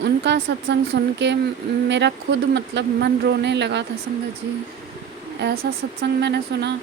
उनका सत्संग सुन के मेरा खुद मतलब मन रोने लगा था संगत जी। ऐसा सत्संग मैंने सुना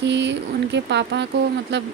कि उनके पापा को मतलब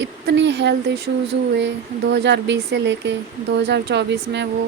इतनी हेल्थ इश्यूज़ हुए 2020 से लेके 2024 में वो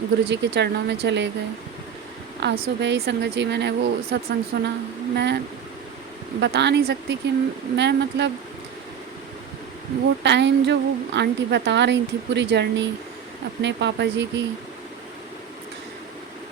गुरुजी के चरणों में चले गए। आज सुबह ही संगत जी मैंने वो सत्संग सुना। मैं बता नहीं सकती कि मैं मतलब वो टाइम जो वो आंटी बता रही थी, पूरी जर्नी अपने पापा जी की,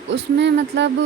उसमें मतलब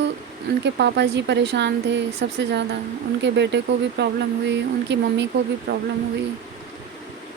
उनके पापा जी परेशान थे सबसे ज़्यादा। उनके बेटे को भी प्रॉब्लम हुई, उनकी मम्मी को भी प्रॉब्लम हुई,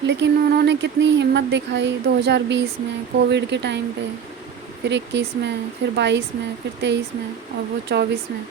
लेकिन उन्होंने कितनी हिम्मत दिखाई 2020 में कोविड के टाइम पे, फिर 21 में, फिर 22 में, फिर 23 में और वो 24 में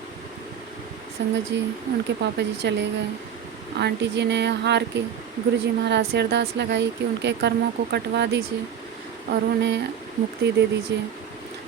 संगत जी उनके पापा जी चले गए। आंटी जी ने हार के गुरुजी महाराज से अरदास लगाई कि उनके कर्मों को कटवा दीजिए और उन्हें मुक्ति दे दीजिए।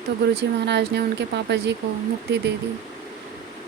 तो गुरुजी महाराज ने उनके पापा जी को मुक्ति दे दी।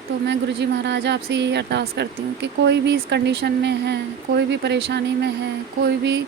तो मैं गुरुजी महाराज आपसे यही अरदास करती हूँ कि कोई भी इस कंडीशन में है, कोई भी परेशानी में है, कोई भी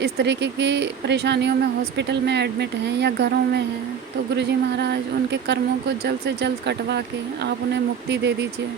इस तरीके की परेशानियों में हॉस्पिटल में एडमिट हैं या घरों में हैं, तो गुरुजी महाराज उनके कर्मों को जल्द से जल्द कटवा के आप उन्हें मुक्ति दे दीजिए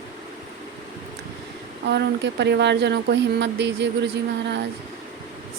और उनके परिवारजनों को हिम्मत दीजिए गुरुजी महाराज,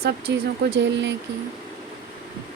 सब चीज़ों को झेलने की,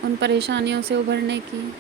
उन परेशानियों से उभरने की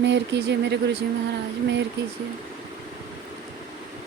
मेहर कीजिए मेरे गुरुजी महाराज, मेहर कीजिए।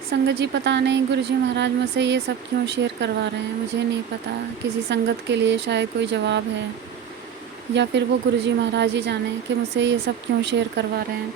संगत जी पता नहीं गुरुजी महाराज मुझसे ये सब क्यों शेयर करवा रहे हैं, मुझे नहीं पता। किसी संगत के लिए शायद कोई जवाब है या फिर वो गुरुजी महाराज ही जाने कि मुझसे ये सब क्यों शेयर करवा रहे हैं।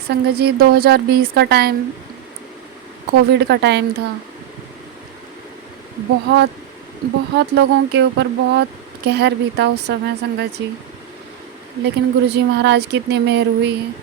संगत जी 2020 का टाइम कोविड का टाइम था। बहुत बहुत लोगों के ऊपर बहुत कहर भी था उस समय संगत जी, लेकिन गुरुजी महाराज की इतनी मेहर हुई है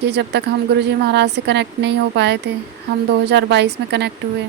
कि जब तक हम गुरुजी महाराज से कनेक्ट नहीं हो पाए थे, हम 2022 में कनेक्ट हुए,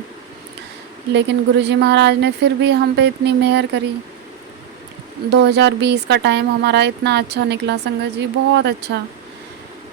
लेकिन गुरुजी महाराज ने फिर भी हम पे इतनी मेहर करी। 2020 का टाइम हमारा इतना अच्छा निकला संगत जी, बहुत अच्छा।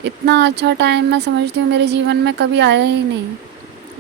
इतना अच्छा टाइम मैं समझती हूँ मेरे जीवन में कभी आया ही नहीं।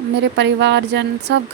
मेरे परिवारजन सब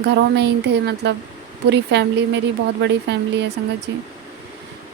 घरों में ही थे, मतलब पूरी फैमिली, मेरी बहुत बड़ी फैमिली है संगत जी।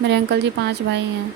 मेरे अंकल जी 5 भाई हैं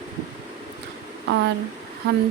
और हम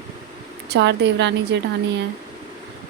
4 देवरानी जेठानी हैं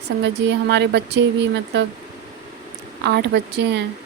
संगत जी। हमारे बच्चे भी मतलब 8 बच्चे हैं।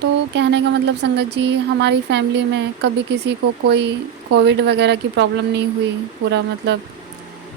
तो कहने का मतलब संगत जी, हमारी फैमिली में कभी किसी को कोई कोविड वगैरह की प्रॉब्लम नहीं हुई। पूरा मतलब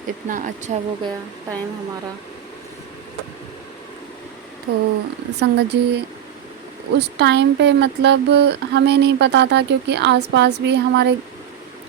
इतना अच्छा हो गया टाइम हमारा। तो संगत जी उस टाइम पे मतलब हमें नहीं पता था, क्योंकि आसपास भी हमारे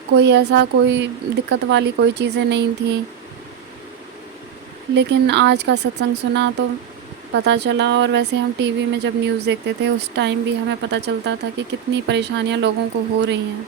कोई ऐसा कोई दिक्कत वाली कोई चीज़ें नहीं थी। लेकिन आज का सत्संग सुना तो पता चला, और वैसे हम टीवी में जब न्यूज़ देखते थे उस टाइम भी हमें पता चलता था कि कितनी परेशानियां लोगों को हो रही हैं।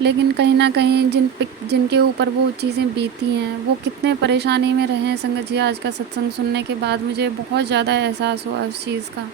लेकिन कहीं ना कहीं जिनके ऊपर वो चीज़ें बीती हैं वो कितने परेशानी में रहे हैं संगत जी। आज का सत्संग सुनने के बाद मुझे बहुत ज़्यादा एहसास हुआ उस चीज़ का।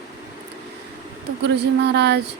तो गुरुजी महाराज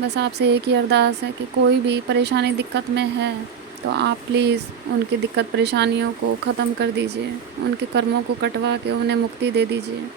बस आपसे एक ही अरदास है कि कोई भी परेशानी दिक्कत में है तो आप प्लीज़ उनकी दिक्कत परेशानियों को ख़त्म कर दीजिए, उनके कर्मों को कटवा के उन्हें मुक्ति दे दीजिए।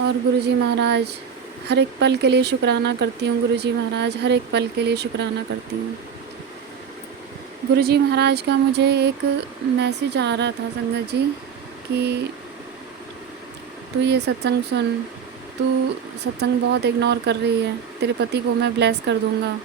और गुरुजी महाराज हर एक पल के लिए शुक्राना करती हूँ। गुरुजी महाराज हर एक पल के लिए शुक्राना करती हूँ। गुरुजी महाराज का मुझे एक मैसेज आ रहा था संगत जी कि तू ये सत्संग सुन, तू सत्संग बहुत इग्नोर कर रही है, तेरे पति को मैं ब्लेस कर दूँगा।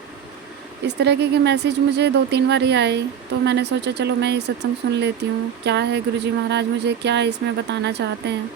इस तरह के मैसेज मुझे 2-3 बार ही आए, तो मैंने सोचा चलो मैं ये सत्संग सुन लेती हूँ, क्या है गुरुजी महाराज मुझे क्या इसमें बताना चाहते हैं।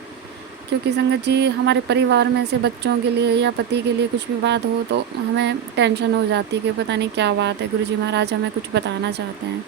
क्योंकि संगत जी हमारे परिवार में से बच्चों के लिए या पति के लिए कुछ भी बात हो तो हमें टेंशन हो जाती है कि पता नहीं क्या बात है, गुरुजी महाराज हमें कुछ बताना चाहते हैं।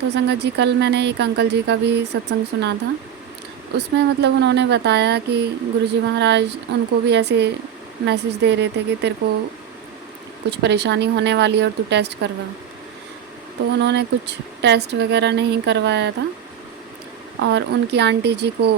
तो संगत जी कल मैंने एक अंकल जी का भी सत्संग सुना था। उसमें मतलब उन्होंने बताया कि गुरुजी महाराज उनको भी ऐसे मैसेज दे रहे थे कि तेरे को कुछ परेशानी होने वाली है और तू टेस्ट करवा। तो उन्होंने कुछ टेस्ट वगैरह नहीं करवाया था और उनकी आंटी जी को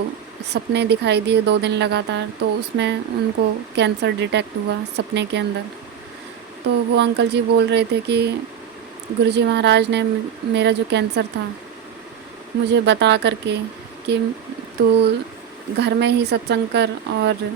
सपने दिखाई दिए 2 दिन लगातार, तो उसमें उनको कैंसर डिटेक्ट हुआ सपने के अंदर। तो वो अंकल जी बोल रहे थे कि गुरुजी महाराज ने मेरा जो कैंसर था मुझे बता करके कि तू घर में ही सत्संग कर और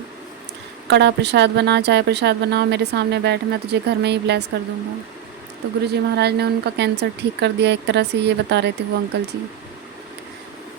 कड़ा प्रसाद बना, चाय प्रसाद बनाओ, मेरे सामने बैठ, मैं तुझे घर में ही ब्लेस कर दूँगा। तो गुरुजी महाराज ने उनका कैंसर ठीक कर दिया, एक तरह से ये बता रहे थे वो अंकल जी।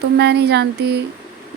तो मैं नहीं जानती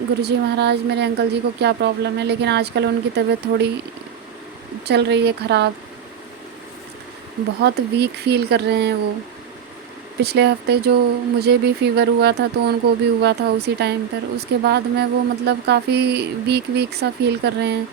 गुरुजी महाराज मेरे अंकल जी को क्या प्रॉब्लम है, लेकिन आजकल उनकी तबीयत थोड़ी चल रही है ख़राब, बहुत वीक फील कर रहे हैं वो। पिछले हफ्ते जो मुझे भी फ़ीवर हुआ था तो उनको भी हुआ था उसी टाइम पर, उसके बाद में वो मतलब काफ़ी वीक सा फील कर रहे हैं,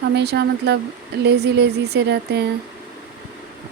हमेशा मतलब लेज़ी से रहते हैं।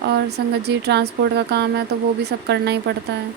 और संगत जी ट्रांसपोर्ट का काम है तो वो भी सब करना ही पड़ता है।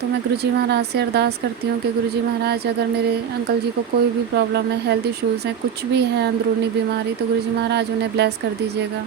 तो मैं गुरुजी महाराज से अरदास करती हूँ कि गुरुजी महाराज अगर मेरे अंकल जी को कोई भी प्रॉब्लम है, हेल्थ इश्यूज़ हैं, कुछ भी है अंदरूनी बीमारी, तो गुरुजी महाराज उन्हें ब्लेस कर दीजिएगा।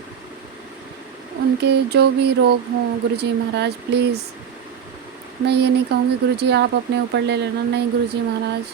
उनके जो भी रोग हों गुरुजी महाराज प्लीज़, मैं ये नहीं कहूँगी गुरुजी आप अपने ऊपर ले लेना, नहीं गुरुजी महाराज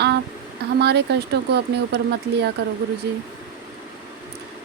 आप हमारे कष्टों को अपने ऊपर मत लिया करो गुरुजी,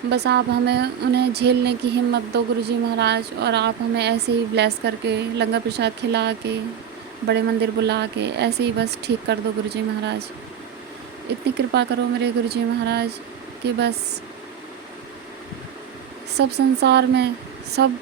बस आप हमें उन्हें झेलने की हिम्मत दो गुरुजी महाराज, और आप हमें ऐसे ही ब्लेस करके लंगर प्रसाद खिला के बड़े मंदिर बुला के ऐसे ही बस ठीक कर दो गुरुजी महाराज। इतनी कृपा करो मेरे गुरुजी महाराज कि बस सब संसार में सब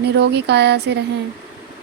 निरोगी काया से रहें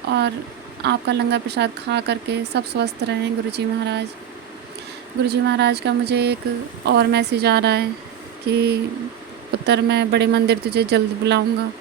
और आपका लंगर प्रसाद खा करके सब स्वस्थ रहें गुरुजी महाराज। गुरुजी महाराज का मुझे एक और मैसेज आ रहा है कि पुत्र मैं बड़े मंदिर तुझे जल्द बुलाऊंगा।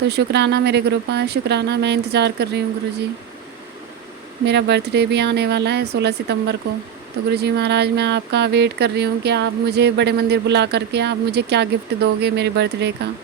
तो शुक्राना मेरे गुरुपा, शुक्राना, मैं इंतज़ार कर रही हूँ गुरुजी। मेरा बर्थडे भी आने वाला है 16 सितंबर को, तो गुरुजी महाराज मैं आपका वेट कर रही हूँ कि आप मुझे बड़े मंदिर बुला करके आप मुझे क्या गिफ्ट दोगे मेरे बर्थडे का।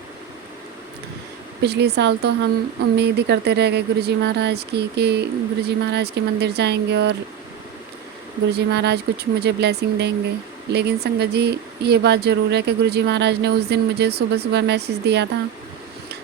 पिछले साल तो हम उम्मीद ही करते रह गए गुरुजी महाराज की कि गुरुजी महाराज के मंदिर जाएंगे और गुरुजी महाराज कुछ मुझे ब्लेसिंग देंगे, लेकिन संगत जी ये बात ज़रूर है कि गुरुजी महाराज ने उस दिन मुझे सुबह मैसेज दिया था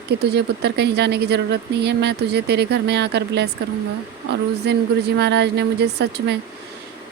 कि तुझे पुत्र कहीं जाने की ज़रूरत नहीं है, मैं तुझे तेरे घर में आकर ब्लेस करूँगा। और उस दिन गुरुजी महाराज ने मुझे सच में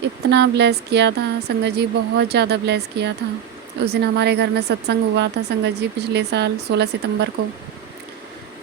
इतना ब्लेस किया था संगत जी, बहुत ज़्यादा ब्लेस किया था। उस दिन हमारे घर में सत्संग हुआ था संगत जी पिछले साल 16 सितंबर को,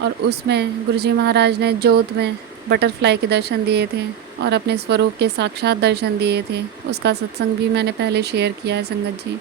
और उसमें गुरुजी महाराज ने जोत में बटरफ्लाई के दर्शन दिए थे और अपने स्वरूप के साक्षात दर्शन दिए थे। उसका सत्संग भी मैंने पहले शेयर किया है संगत जी।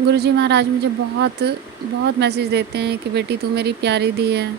गुरुजी महाराज मुझे बहुत मैसेज देते हैं कि बेटी तू मेरी प्यारी दी है,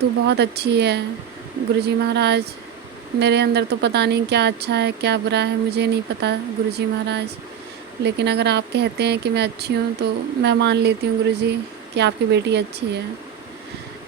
तू बहुत अच्छी है। गुरुजी महाराज मेरे अंदर तो पता नहीं क्या अच्छा है क्या बुरा है, मुझे नहीं पता गुरुजी महाराज, लेकिन अगर आप कहते हैं कि मैं अच्छी हूँ तो मैं मान लेती हूँ गुरुजी कि आपकी बेटी अच्छी है।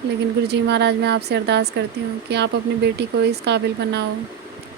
लेकिन गुरुजी महाराज मैं आपसे अरदास करती हूँ कि आप अपनी बेटी को इस काबिल बनाओ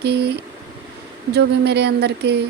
कि जो भी मेरे अंदर के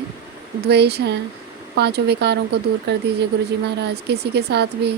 द्वेष हैं, पांचों विकारों को दूर कर दीजिए गुरुजी महाराज। किसी के साथ भी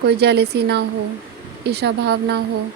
कोई जेलेसी ना हो, ईर्ष्या भाव ना हो,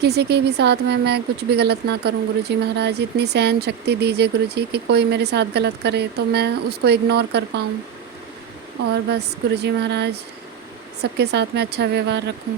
किसी के भी साथ में मैं कुछ भी गलत ना करूं गुरुजी महाराज। इतनी सहन शक्ति दीजिए गुरुजी कि कोई मेरे साथ गलत करे तो मैं उसको इग्नोर कर पाऊँ, और बस गुरुजी महाराज सबके साथ में अच्छा व्यवहार रखूं।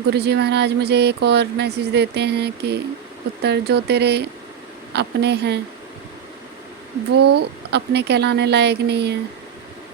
गुरुजी महाराज मुझे एक और मैसेज देते हैं कि पुत्र जो तेरे अपने हैं वो अपने कहलाने लायक नहीं है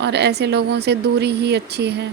और ऐसे लोगों से दूरी ही अच्छी है।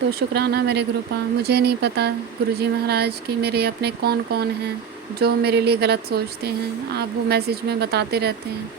तो शुक्राना मेरे गुरुपा, मुझे नहीं पता गुरुजी महाराज कि मेरे अपने कौन कौन हैं जो मेरे लिए गलत सोचते हैं। आप वो मैसेज में बताते रहते हैं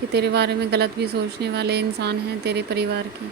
कि तेरे बारे में गलत भी सोचने वाले इंसान हैं तेरे परिवार के,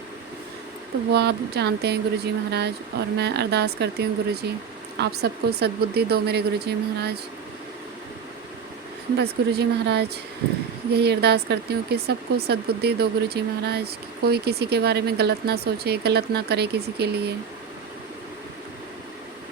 तो वो आप जानते हैं गुरुजी महाराज। और मैं अरदास करती हूँ गुरुजी आप सबको सद्बुद्धि दो मेरे गुरुजी महाराज। बस गुरुजी महाराज यही अरदास करती हूँ कि सबको सद्बुद्धि दो गुरुजी महाराज, कि कोई किसी के बारे में गलत ना सोचे, गलत ना करे किसी के लिए।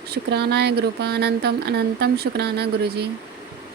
शुक्राना है गुरुपा, अनंतम अनंतम शुक्राना गुरुजी,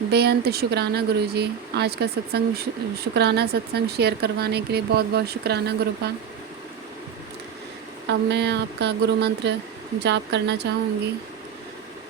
बेअंत शुक्राना गुरुजी। आज का सत्संग शुक्राना सत्संग शेयर करवाने के लिए बहुत बहुत शुक्राना गुरुपा। अब मैं आपका गुरु मंत्र जाप करना चाहूँगी।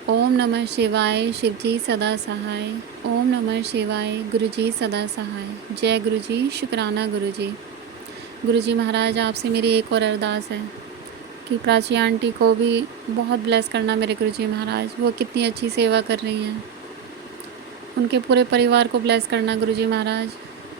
ओम नमः शिवाय, शिवजी सदा सहाय। ओम नमः शिवाय, गुरुजी सदा सहाय। जय गुरुजी, शुक्राना गुरुजी। गुरुजी महाराज आपसे मेरी एक और अरदास है कि प्राची आंटी को भी बहुत ब्लेस करना मेरे गुरुजी महाराज। वो कितनी अच्छी सेवा कर रही हैं, उनके पूरे परिवार को ब्लेस करना गुरुजी महाराज,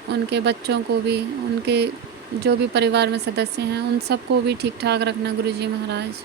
उनके बच्चों को भी, उनके जो भी परिवार में सदस्य हैं उन सबको भी ठीक ठाक रखना गुरुजी महाराज।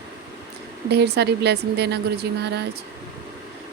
ढेर सारी ब्लेसिंग देना गुरुजी महाराज।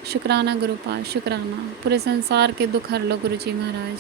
शुक्राना गुरुपाल, शुक्राना। पूरे संसार के दुख हर लो गुरुजी महाराज,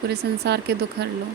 पूरे संसार के दुख हर लो।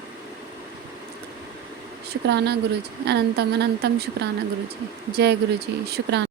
शुक्राना गुरुजी, अनंतम अनंतम शुक्राना गुरुजी। जय गुरुजी, शुक्राना।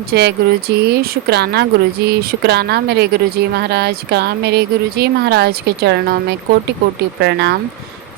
जय गुरुजी, शुक्राना गुरुजी, शुक्राना मेरे गुरुजी महाराज का। मेरे गुरुजी महाराज के चरणों में कोटि कोटि प्रणाम।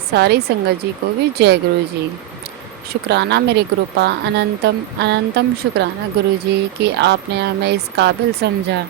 सारी संगत जी को भी जय गुरुजी। शुक्राना मेरे गुरुपा, अनंतम अनंतम शुक्राना गुरुजी कि आपने हमें इस काबिल समझा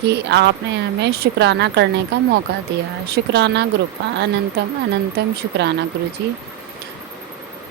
कि आपने हमें शुक्राना करने का मौका दिया। शुक्राना गुरुपा, अनंतम अनंतम शुक्राना गुरुजी।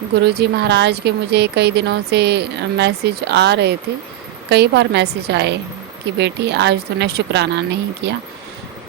गुरुजी महाराज के मुझे कई दिनों से मैसेज आ रहे थे, कई बार मैसेज आए कि बेटी आज तूने शुक्राना नहीं किया।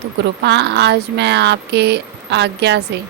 तो गुरुपा आज मैं आपके आज्ञा से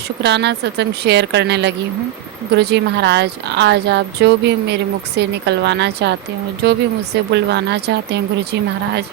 शुक्राना सत्संग शेयर करने लगी हूँ। गुरुजी महाराज आज आप जो भी मेरे मुख से निकलवाना चाहते हो, जो भी मुझसे बुलवाना चाहते हैं गुरुजी महाराज,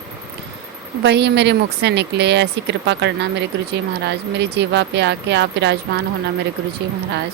वही मेरे मुख से निकले। ऐसी कृपा करना मेरे गुरुजी महाराज। मेरी जीवा पे आके आप विराजमान होना मेरे गुरुजी महाराज।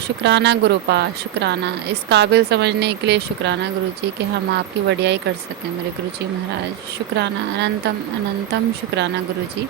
शुक्राना गुरुपा, शुक्राना। इस काबिल समझने के लिए शुक्राना गुरुजी कि हम आपकी वडियाई कर सकें मेरे गुरुजी महाराज। शुक्राना, अनंतम अनंतम शुक्राना गुरुजी।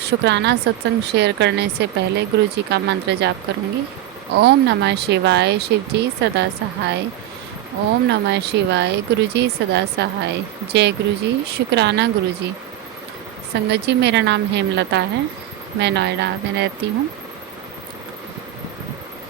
शुक्राना सत्संग शेयर करने से पहले गुरुजी का मंत्र जाप करूंगी। ओम नमः शिवाय, शिव जी सदा सहाय। ओम नमः शिवाय, गुरुजी सदा सहाय। जय गुरुजी, शुक्राना गुरुजी। संगत जी, मेरा नाम हेमलता है, मैं नोएडा में रहती हूँ।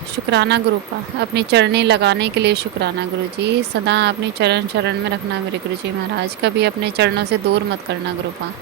शुक्राना गुरुपा, अपनी चरणी लगाने के लिए शुक्राना गुरुजी। सदा अपनी चरण शरण में रखना मेरे गुरुजी महाराज। कभी अपने चरणों से दूर मत करना गुरुपा।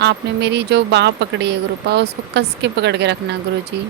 आपने मेरी जो बाँह पकड़ी है गुरुपा, उसको कस के पकड़ के रखना गुरुजी।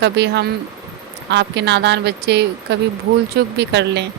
कभी हम आपके नादान बच्चे कभी भूल चूक भी कर लें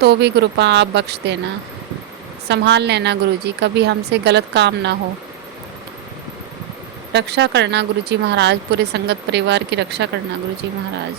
तो भी गुरुपा आप बख्श देना, संभाल लेना गुरुजी। कभी हमसे गलत काम ना हो। रक्षा करना गुरुजी महाराज, पूरे संगत परिवार की रक्षा करना गुरुजी महाराज।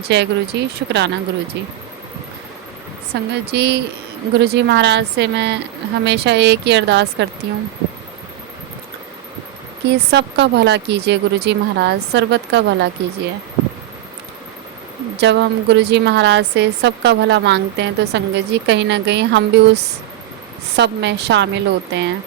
जय गुरुजी, शुक्राना गुरुजी। संगत जी, गुरुजी महाराज से मैं हमेशा एक ही अरदास करती हूँ कि सबका भला कीजिए गुरुजी महाराज, सर्बत का भला कीजिए। जब हम गुरुजी महाराज से सबका भला मांगते हैं तो संगत जी कहीं ना कहीं हम भी उस सब में शामिल होते हैं।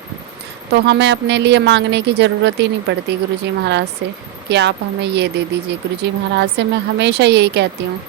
तो हमें अपने लिए मांगने की ज़रूरत ही नहीं पड़ती गुरुजी महाराज से कि आप हमें ये दे दीजिए। गुरुजी महाराज से मैं हमेशा यही कहती हूँ,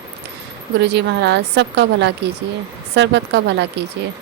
गुरुजी महाराज सबका भला कीजिए, सर्बत का भला कीजिए,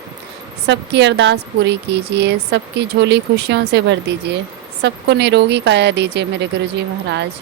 सबकी अरदास पूरी कीजिए, सबकी झोली खुशियों से भर दीजिए, सबको निरोगी काया दीजिए मेरे गुरुजी महाराज।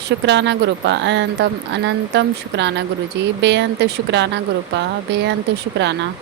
शुक्राना गुरुपा, अनंतम अनंतम शुक्राना गुरुजी। बेअंत शुक्राना गुरुपा, बेअंत शुक्राना।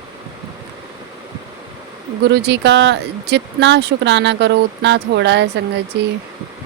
गुरुजी का जितना शुक्राना करो उतना थोड़ा है संगत जी।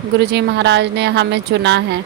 गुरुजी महाराज ने हमें चुना है।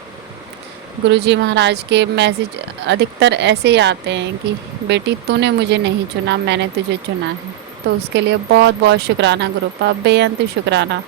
गुरुजी महाराज के मैसेज अधिकतर ऐसे ही आते हैं कि बेटी तूने मुझे नहीं चुना, मैंने तुझे चुना है। तो उसके लिए बहुत बहुत शुक्राना गुरुपा, बेअंत शुक्राना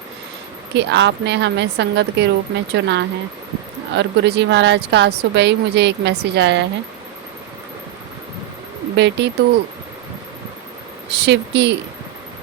कि आपने हमें संगत के रूप में चुना है। और गुरुजी महाराज का आज सुबह ही मुझे एक मैसेज आया है, बेटी तू शिव की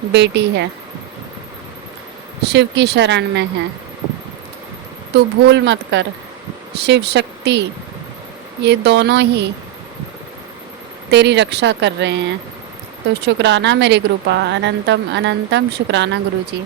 बेटी है, शिव की शरण में है, तू भूल मत कर। शिव शक्ति ये दोनों ही तेरी रक्षा कर रहे हैं। तो शुक्राना मेरे गुरुपा, अनंतम अनंतम शुक्राना गुरुजी।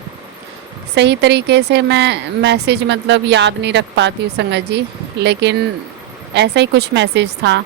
सही तरीके से मैं मैसेज मतलब याद नहीं रख पाती हूँ संगत जी, लेकिन ऐसा ही कुछ मैसेज था,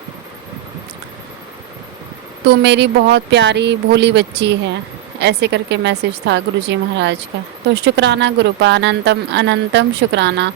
तू मेरी बहुत प्यारी भोली बच्ची है, ऐसे करके मैसेज था गुरुजी महाराज का। तो शुक्राना गुरुपा, अनंतम अनंतम शुक्राना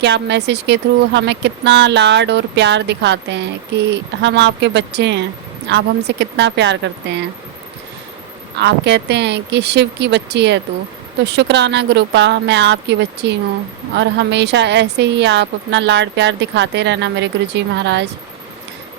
कि आप मैसेज के थ्रू हमें कितना लाड और प्यार दिखाते हैं कि हम आपके बच्चे हैं, आप हमसे कितना प्यार करते हैं। आप कहते हैं कि शिव की बच्ची है तू। तो शुक्राना गुरुपा, मैं आपकी बच्ची हूँ और हमेशा ऐसे ही आप अपना लाड प्यार दिखाते रहना मेरे गुरुजी महाराज।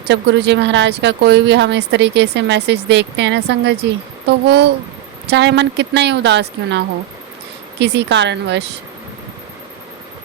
जब गुरुजी महाराज का कोई भी हम इस तरीके से मैसेज देखते हैं ना संगत जी, तो वो चाहे मन कितना ही उदास क्यों ना हो किसी कारणवश,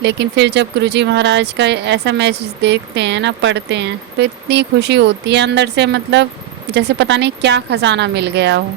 लेकिन फिर जब गुरुजी महाराज का ऐसा मैसेज देखते हैं ना, पढ़ते हैं, तो इतनी खुशी होती है अंदर से, मतलब जैसे पता नहीं क्या ख़जाना मिल गया हो।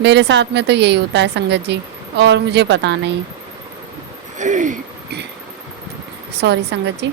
मेरे साथ में तो यही होता है संगत जी, और मुझे पता नहीं। सॉरी संगत जी।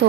तो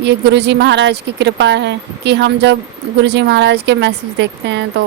ये गुरुजी महाराज की कृपा है कि हम जब गुरुजी महाराज के मैसेज देखते हैं तो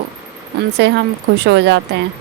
उनसे हम खुश हो जाते हैं।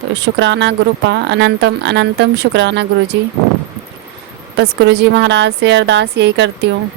तो शुक्राना गुरुपा, अनंतम अनंतम शुक्राना गुरुजी। बस गुरुजी महाराज से अरदास यही करती हूँ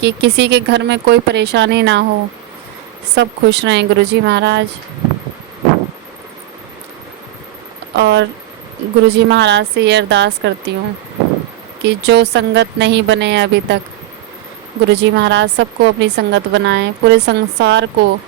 कि किसी के घर में कोई परेशानी ना हो, सब खुश रहें गुरुजी महाराज। और गुरुजी महाराज से ये अरदास करती हूँ कि जो संगत नहीं बने अभी तक, गुरुजी महाराज सबको अपनी संगत बनाएं, पूरे संसार को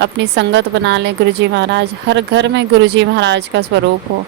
अपनी संगत बना लें गुरुजी महाराज। हर घर में गुरुजी महाराज का स्वरूप हो।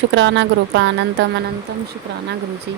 शुक्राना गुरुपा, अनंतम अनंतम शुक्राना गुरुजी।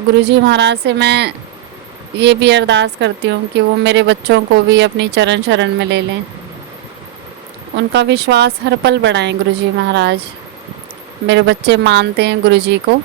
गुरुजी महाराज से मैं ये भी अरदास करती हूँ कि वो मेरे बच्चों को भी अपनी चरण शरण में ले लें, उनका विश्वास हर पल बढ़ाएं गुरुजी महाराज। मेरे बच्चे मानते हैं गुरुजी को,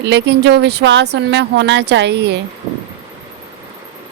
लेकिन जो विश्वास उनमें होना चाहिए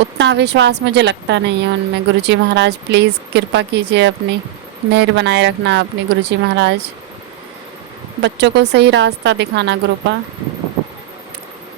उतना विश्वास मुझे लगता नहीं है उनमें। गुरुजी महाराज प्लीज़ कृपा कीजिए, अपनी मेहर बनाए रखना अपनी गुरुजी महाराज। बच्चों को सही रास्ता दिखाना गुरुपा,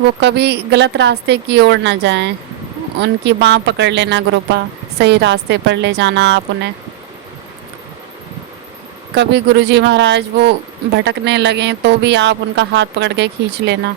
वो कभी गलत रास्ते की ओर ना जाएं, उनकी बाँह पकड़ लेना गुरुपा, सही रास्ते पर ले जाना आप उन्हें। कभी गुरुजी महाराज वो भटकने लगें तो भी आप उनका हाथ पकड़ के खींच लेना,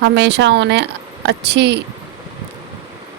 हमेशा उन्हें अच्छी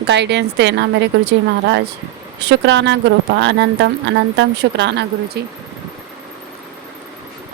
गाइडेंस देना मेरे गुरुजी महाराज। शुक्राना गुरुपा, अनंतम अनंतम शुक्राना गुरुजी।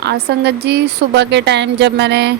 आज संगत जी सुबह के टाइम जब मैंने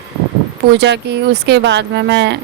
पूजा की, उसके बाद में मैं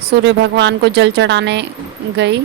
सूर्य भगवान को जल चढ़ाने गई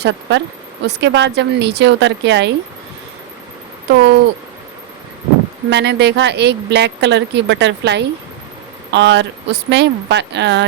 छत पर। उसके बाद जब नीचे उतर के आई तो मैंने देखा एक ब्लैक कलर की बटरफ्लाई और उसमें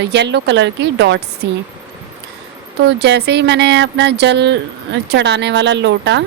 येलो कलर की डॉट्स थी। तो जैसे ही मैंने अपना जल चढ़ाने वाला लोटा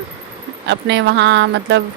अपने वहाँ मतलब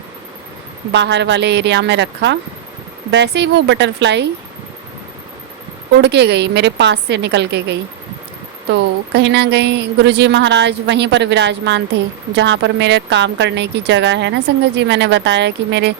बाहर वाले एरिया में रखा, वैसे ही वो बटरफ्लाई उड़ के गई, मेरे पास से निकल के गई। तो कहीं ना कहीं गुरुजी महाराज वहीं पर विराजमान थे जहाँ पर मेरे काम करने की जगह है ना संगत जी। मैंने बताया कि मेरे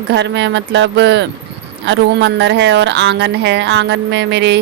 घर में मतलब रूम अंदर है और आंगन है, आंगन में मेरे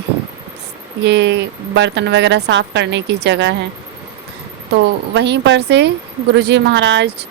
ये बर्तन वगैरह साफ़ करने की जगह है। तो वहीं पर से गुरुजी महाराज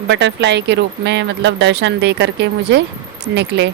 बटरफ्लाई के रूप में मतलब दर्शन दे करके मुझे निकले।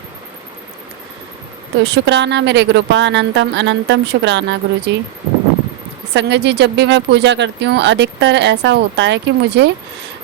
तो शुक्राना मेरे गुरुपा, अनंतम अनंतम शुक्राना गुरुजी। संगत जी जब भी मैं पूजा करती हूँ अधिकतर ऐसा होता है कि मुझे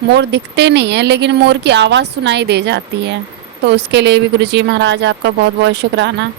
मोर दिखते नहीं हैं, लेकिन मोर की आवाज़ सुनाई दे जाती है। तो उसके लिए भी गुरुजी महाराज आपका बहुत बहुत शुक्राना।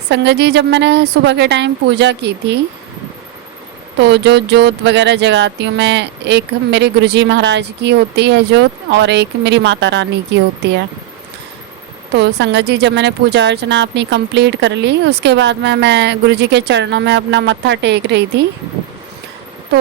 संगत जी जब मैंने सुबह के टाइम पूजा की थी तो जो जोत वगैरह जगाती हूँ मैं, एक मेरे गुरुजी महाराज की होती है जोत और एक मेरी माता रानी की होती है। तो संगत जी जब मैंने पूजा अर्चना अपनी कंप्लीट कर ली, उसके बाद में मैं गुरुजी के चरणों में अपना मत्था टेक रही थी। तो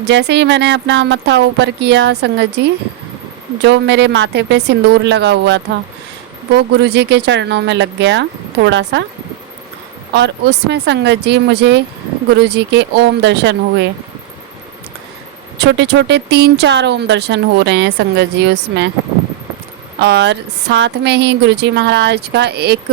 जैसे ही मैंने अपना मत्था ऊपर किया संगत जी, जो मेरे माथे पे सिंदूर लगा हुआ था वो गुरुजी के चरणों में लग गया थोड़ा सा, और उसमें संगत जी मुझे गुरुजी के ओम दर्शन हुए। छोटे छोटे 3-4 ओम दर्शन हो रहे हैं संगत जी उसमें। और साथ में ही गुरुजी महाराज का एक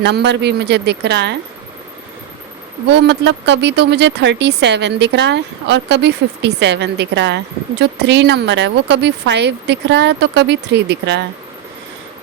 नंबर भी मुझे दिख रहा है। वो मतलब कभी तो मुझे 37 दिख रहा है और कभी 57 दिख रहा है। जो 3 नंबर है वो कभी 5 दिख रहा है तो कभी 3 दिख रहा है।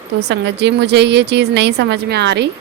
तो संगत जी मुझे ये चीज़ नहीं समझ में आ रही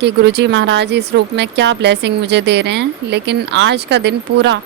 कि गुरुजी महाराज इस रूप में क्या ब्लेसिंग मुझे दे रहे हैं, लेकिन आज का दिन पूरा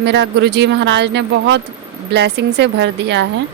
मेरा गुरुजी महाराज ने बहुत ब्लेसिंग से भर दिया है।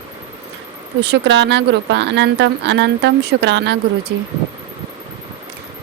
तो शुक्राना गुरुपा, अनंतम अनंतम शुक्राना गुरुजी।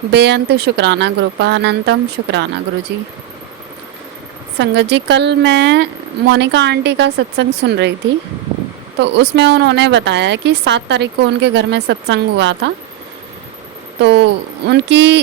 बेअंत शुक्राना गुरुपा, अनंतम शुक्राना गुरुजी। संगत जी कल मैं मोनिका आंटी का सत्संग सुन रही थी, तो उसमें उन्होंने बताया कि 7 तारीख को उनके घर में सत्संग हुआ था। तो उनकी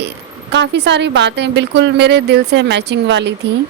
काफ़ी सारी बातें बिल्कुल मेरे दिल से मैचिंग वाली थी।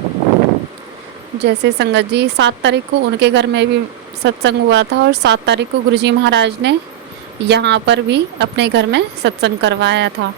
जैसे संगत जी 7 तारीख को उनके घर में भी सत्संग हुआ था और 7 तारीख को गुरुजी महाराज ने यहाँ पर भी अपने घर में सत्संग करवाया था।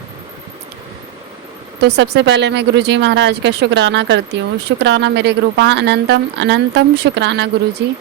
तो सबसे पहले मैं गुरुजी महाराज का शुक्राना करती हूँ। शुक्राना मेरे गुरुपा, अनंतम अनंतम शुक्राना गुरुजी।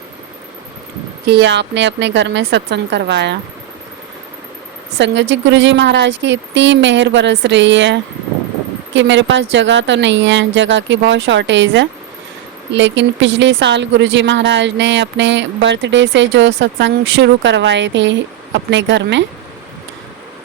कि आपने अपने घर में सत्संग करवाया। संगत जी, गुरुजी महाराज की इतनी मेहर बरस रही है कि मेरे पास जगह तो नहीं है, जगह की बहुत शॉर्टेज है। लेकिन पिछले साल गुरुजी महाराज ने अपने बर्थडे से जो सत्संग शुरू करवाए थे अपने घर में,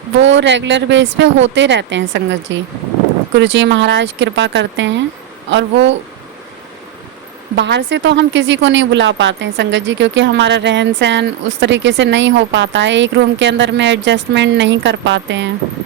वो रेगुलर बेस पे होते रहते हैं संगत जी। गुरुजी महाराज कृपा करते हैं, और वो बाहर से तो हम किसी को नहीं बुला पाते हैं संगत जी, क्योंकि हमारा रहन सहन उस तरीके से नहीं हो पाता है, एक रूम के अंदर में एडजस्टमेंट नहीं कर पाते हैं।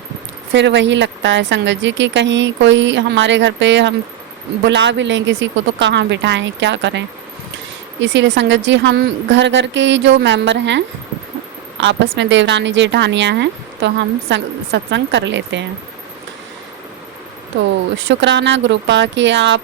फिर वही लगता है संगत जी कि कहीं कोई हमारे घर पे हम बुला भी लें किसी को तो कहाँ बिठाएं, क्या करें। इसीलिए संगत जी हम घर घर के ही जो मेंबर हैं, आपस में देवरानी जेठानियाँ हैं, तो हम सत्संग कर लेते हैं। तो शुक्राना गुरुपा कि आप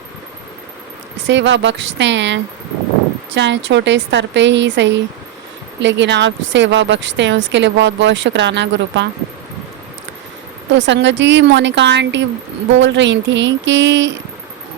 सेवा बख्शते हैं, चाहे छोटे स्तर पे ही सही, लेकिन आप सेवा बख्शते हैं, उसके लिए बहुत बहुत शुक्राना गुरुपा। तो संगत जी, मोनिका आंटी बोल रही थी कि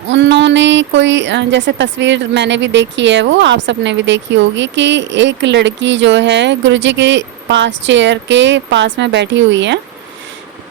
उन्होंने कोई जैसे तस्वीर मैंने भी देखी है, वो आप सबने भी देखी होगी, कि एक लड़की जो है गुरुजी के पास चेयर के पास में बैठी हुई है।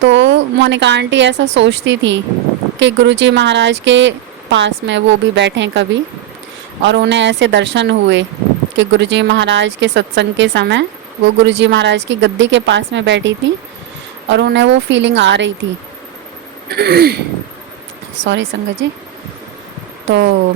तो मोनिका आंटी ऐसा सोचती थी कि गुरुजी महाराज के पास में वो भी बैठें कभी, और उन्हें ऐसे दर्शन हुए कि गुरुजी महाराज के सत्संग के समय वो गुरुजी महाराज की गद्दी के पास में बैठी थी, और उन्हें वो फीलिंग आ रही थी। सॉरी संगत जी। तो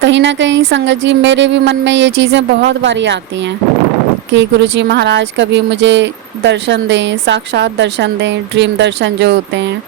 कहीं ना कहीं संगत जी मेरे भी मन में ये चीज़ें बहुत बारी आती हैं कि गुरुजी महाराज कभी मुझे दर्शन दें, साक्षात दर्शन दें, ड्रीम दर्शन जो होते हैं,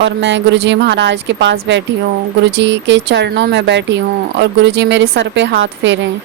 और मैं गुरुजी महाराज के पास बैठी हूँ, गुरुजी के चरणों में बैठी हूँ, और गुरुजी मेरे सर पे हाथ फेरें।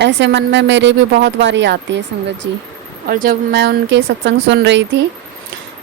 ऐसे मन में मेरे भी बहुत बारी आती है संगत जी। और जब मैं उनके सत्संग सुन रही थी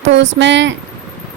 तो उसमें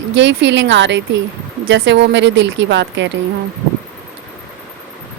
यही फीलिंग आ रही थी जैसे वो मेरे दिल की बात कह रही हूँ।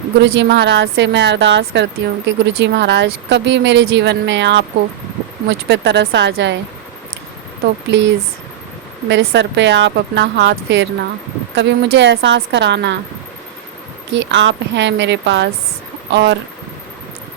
गुरुजी महाराज से मैं अरदास करती हूँ कि गुरुजी महाराज कभी मेरे जीवन में आपको मुझ पे तरस आ जाए तो प्लीज़ मेरे सर पे आप अपना हाथ फेरना, कभी मुझे एहसास कराना कि आप हैं मेरे पास और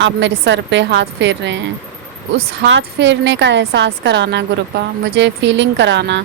आप मेरे सर पे हाथ फेर रहे हैं। उस हाथ फेरने का एहसास कराना गुरुपा, मुझे फीलिंग कराना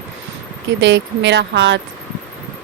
कि देख मेरा हाथ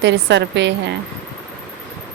तेरे सर पे है।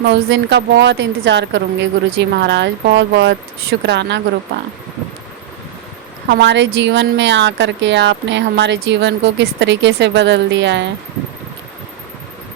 मैं उस दिन का बहुत इंतज़ार करूँगी गुरुजी महाराज। बहुत बहुत शुक्राना गुरुपा, हमारे जीवन में आकर के आपने हमारे जीवन को किस तरीके से बदल दिया है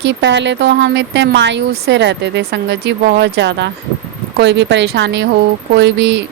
कि पहले तो हम इतने मायूस से रहते थे संगत जी, बहुत ज़्यादा। कोई भी परेशानी हो, कोई भी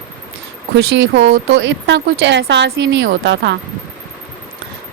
खुशी हो, तो इतना कुछ एहसास ही नहीं होता था,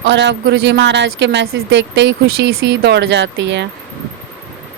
और अब गुरुजी महाराज के मैसेज देखते ही खुशी सी दौड़ जाती है।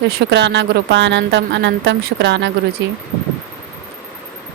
तो शुक्राना गुरुपा, अनंतम अनंतम शुक्राना गुरुजी।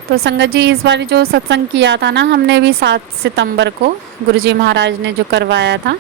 तो संगत जी, इस बार जो सत्संग किया था ना हमने भी 7 सितंबर को गुरुजी महाराज ने जो करवाया था,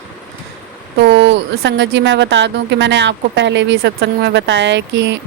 तो संगत जी मैं बता दूं कि मैंने आपको पहले भी सत्संग में बताया है कि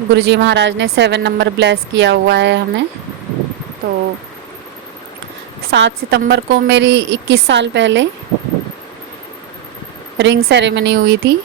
गुरुजी महाराज ने 7 नंबर ब्लेस किया हुआ है हमें। तो 7 सितंबर को मेरी 21 साल पहले रिंग सेरेमनी हुई थी,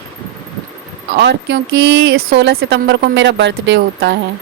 और क्योंकि 16 सितंबर को मेरा बर्थडे होता है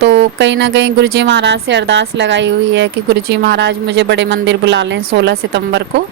तो कहीं ना कहीं गुरुजी महाराज से अरदास लगाई हुई है कि गुरुजी महाराज मुझे बड़े मंदिर बुला लें 16 सितंबर को।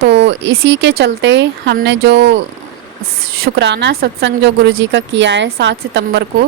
तो इसी के चलते हमने जो शुक्राना सत्संग जो गुरुजी का किया है 7 सितंबर को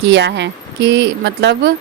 किया है, कि मतलब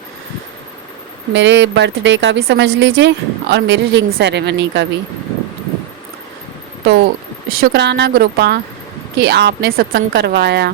मेरे बर्थडे का भी समझ लीजिए और मेरी रिंग सेरेमनी का भी। तो शुक्राना गुरुपा कि आपने सत्संग करवाया।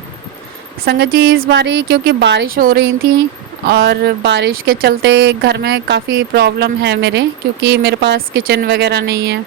संगत जी, इस बारी क्योंकि बारिश हो रही थी और बारिश के चलते घर में काफ़ी प्रॉब्लम है मेरे, क्योंकि मेरे पास किचन वगैरह नहीं है।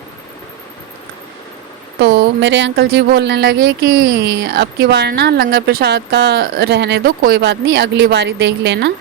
तो मेरे अंकल जी बोलने लगे कि अब की बार ना लंगर प्रसाद का रहने दो, कोई बात नहीं, अगली बारी देख लेना।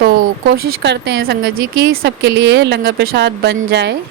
तो कोशिश करते हैं संगत जी कि सबके लिए लंगर प्रसाद बन जाए,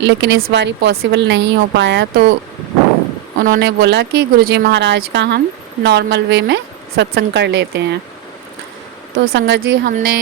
लेकिन इस बारी पॉसिबल नहीं हो पाया। तो उन्होंने बोला कि गुरुजी महाराज का हम नॉर्मल वे में सत्संग कर लेते हैं। तो संगत जी, हमने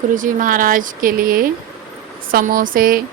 गुरुजी महाराज के लिए समोसे,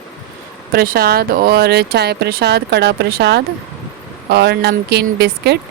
प्रसाद और चाय प्रसाद, कड़ा प्रसाद और नमकीन बिस्किट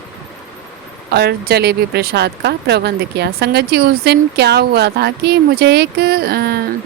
और जलेबी प्रसाद का प्रबंध किया। संगत जी उस दिन क्या हुआ था कि मुझे एक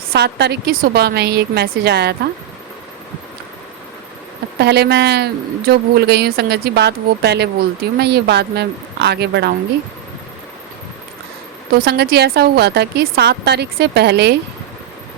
7 तारीख की सुबह में ही एक मैसेज आया था। पहले मैं जो भूल गई हूँ संगत जी बात वो पहले बोलती हूँ, मैं ये बाद में आगे बढ़ाऊँगी। तो संगत जी ऐसा हुआ था कि 7 तारीख से पहले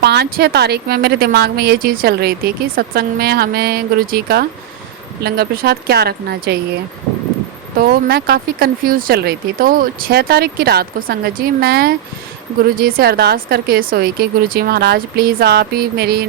5-6 तारीख में मेरे दिमाग में ये चीज़ चल रही थी कि सत्संग में हमें गुरुजी का लंगर प्रसाद क्या रखना चाहिए। तो मैं काफ़ी कंफ्यूज चल रही थी। तो 6 तारीख की रात को संगत जी मैं गुरुजी से अरदास करके सोई कि गुरुजी महाराज प्लीज़ आप ही मेरी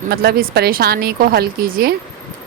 मतलब इस परेशानी को हल कीजिए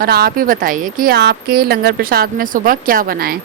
और आप ही बताइए कि आपके लंगर प्रसाद में सुबह क्या बनाएं।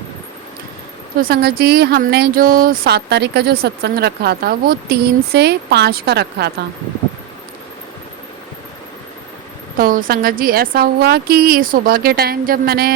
तो संगत जी हमने जो 7 तारीख का जो सत्संग रखा था वो 3 से 5 का रखा था। तो संगत जी ऐसा हुआ कि सुबह के टाइम जब मैंने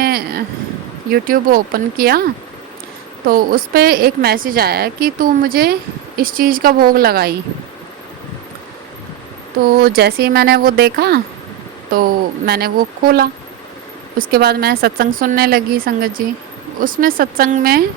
यूट्यूब ओपन किया तो उस पे एक मैसेज आया कि तू मुझे इस चीज़ का भोग लगाई। तो जैसे ही मैंने वो देखा तो मैंने वो खोला। उसके बाद मैं सत्संग सुनने लगी संगत जी। उसमें सत्संग में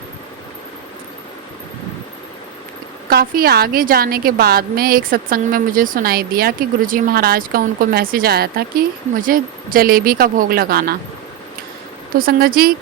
काफ़ी आगे जाने के बाद में एक सत्संग में मुझे सुनाई दिया कि गुरुजी महाराज का उनको मैसेज आया था कि मुझे जलेबी का भोग लगाना। तो संगत जी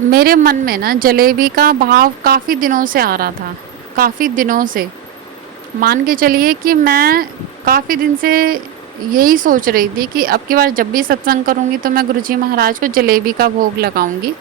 मेरे मन में ना जलेबी का भाव काफ़ी दिनों से आ रहा था, काफ़ी दिनों से। मान के चलिए कि मैं काफ़ी दिन से यही सोच रही थी कि अब की बार जब भी सत्संग करूँगी तो मैं गुरुजी महाराज को जलेबी का भोग लगाऊंगी,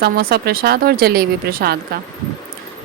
समोसा प्रसाद और जलेबी प्रसाद का।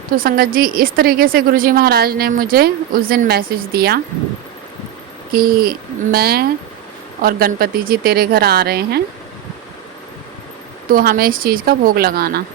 तो संगत जी इस तरीके से गुरुजी महाराज ने मुझे उस दिन मैसेज दिया कि मैं और गणपति जी तेरे घर आ रहे हैं, तो हमें इस चीज़ का भोग लगाना।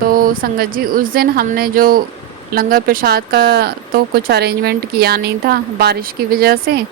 तो संगत जी उस दिन हमने जो लंगर प्रसाद का तो कुछ अरेंजमेंट किया नहीं था बारिश की वजह से,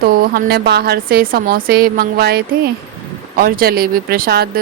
तो हमने बाहर से समोसे मंगवाए थे और जलेबी प्रसाद,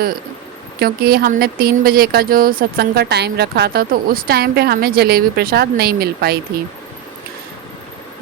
क्योंकि हमने 3 बजे का जो सत्संग का टाइम रखा था तो उस टाइम पे हमें जलेबी प्रसाद नहीं मिल पाई थी।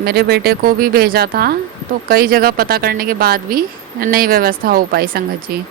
मेरे बेटे को भी भेजा था तो कई जगह पता करने के बाद भी नहीं व्यवस्था हो पाई संगत जी।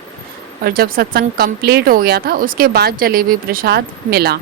और जब सत्संग कंप्लीट हो गया था उसके बाद जलेबी प्रसाद मिला।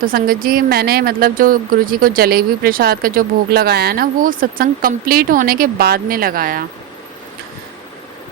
तो संगत जी मैंने मतलब जो गुरुजी को जलेबी प्रसाद का जो भोग लगाया ना वो सत्संग कंप्लीट होने के बाद में लगाया।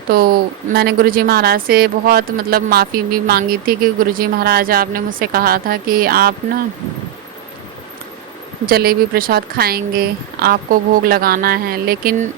तो मैंने गुरुजी महाराज से बहुत मतलब माफ़ी भी मांगी थी कि गुरुजी महाराज आपने मुझसे कहा था कि आप ना जलेबी प्रसाद खाएंगे, आपको भोग लगाना है, लेकिन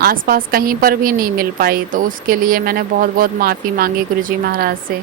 आसपास कहीं पर भी नहीं मिल पाई। तो उसके लिए मैंने बहुत बहुत माफ़ी मांगी गुरुजी महाराज से।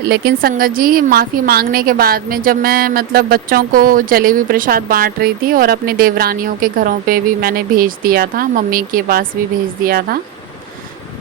लेकिन संगत जी माफ़ी मांगने के बाद में जब मैं मतलब बच्चों को जलेबी प्रसाद बांट रही थी और अपनी देवरानियों के घरों पे भी मैंने भेज दिया था, मम्मी के पास भी भेज दिया था।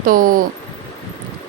तो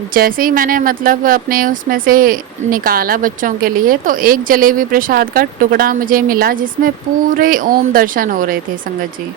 जैसे ही मैंने मतलब अपने उसमें से निकाला बच्चों के लिए तो एक जलेबी प्रसाद का टुकड़ा मुझे मिला जिसमें पूरे ओम दर्शन हो रहे थे संगत जी।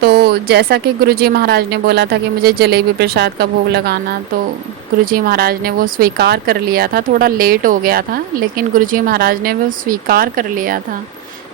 तो जैसा कि गुरुजी महाराज ने बोला था कि मुझे जलेबी प्रसाद का भोग लगाना, तो गुरुजी महाराज ने वो स्वीकार कर लिया था। थोड़ा लेट हो गया था लेकिन गुरुजी महाराज ने वो स्वीकार कर लिया था।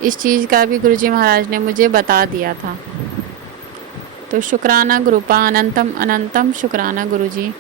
इस चीज़ का भी गुरुजी महाराज ने मुझे बता दिया था। तो शुक्राना गुरुपा अनंतम अनंतम शुक्राना गुरुजी।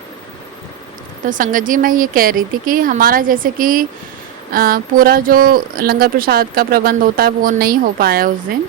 तो संगत जी मैं ये कह रही थी कि हमारा जैसे कि पूरा जो लंगर प्रसाद का प्रबंध होता है वो नहीं हो पाया उस दिन,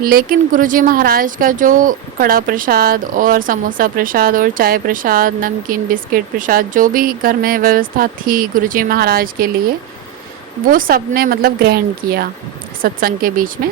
लेकिन गुरुजी महाराज का जो कड़ा प्रसाद और समोसा प्रसाद और चाय प्रसाद, नमकीन बिस्किट प्रसाद, जो भी घर में व्यवस्था थी गुरुजी महाराज के लिए, वो सब ने मतलब ग्रहण किया सत्संग के बीच में।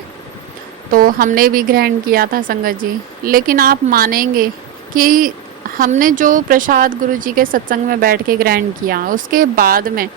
तो हमने भी ग्रहण किया था संगत जी। लेकिन आप मानेंगे कि हमने जो प्रसाद गुरुजी के सत्संग में बैठ के ग्रहण किया उसके बाद में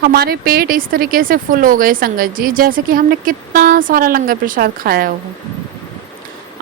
हमारे पेट इस तरीके से फुल हो गए संगत जी जैसे कि हमने कितना सारा लंगर प्रसाद खाया हो।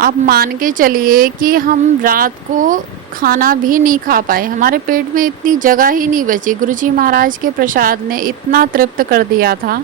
आप मान के चलिए कि हम रात को खाना भी नहीं खा पाए, हमारे पेट में इतनी जगह ही नहीं बची। गुरुजी महाराज के प्रसाद ने इतना तृप्त कर दिया था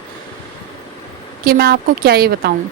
कि मैं आपको क्या ही बताऊं।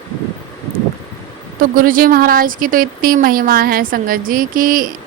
तो गुरुजी महाराज की तो इतनी महिमा है संगत जी कि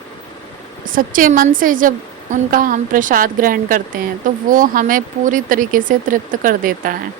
सच्चे मन से जब उनका हम प्रसाद ग्रहण करते हैं तो वो हमें पूरी तरीके से तृप्त कर देता है।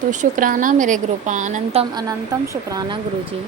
तो शुक्राना मेरे गुरुपा अनंतम अनंतम शुक्राना गुरुजी।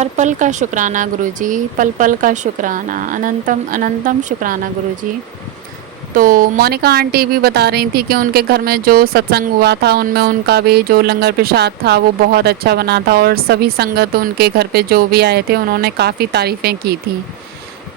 हर पल का शुक्राना गुरुजी, पल पल का शुक्राना, अनंतम अनंतम शुक्राना गुरुजी। तो मोनिका आंटी भी बता रही थी कि उनके घर में जो सत्संग हुआ था उनमें उनका भी जो लंगर प्रसाद था वो बहुत अच्छा बना था, और सभी संगत उनके घर पे जो भी आए थे उन्होंने काफ़ी तारीफ़ें की थी।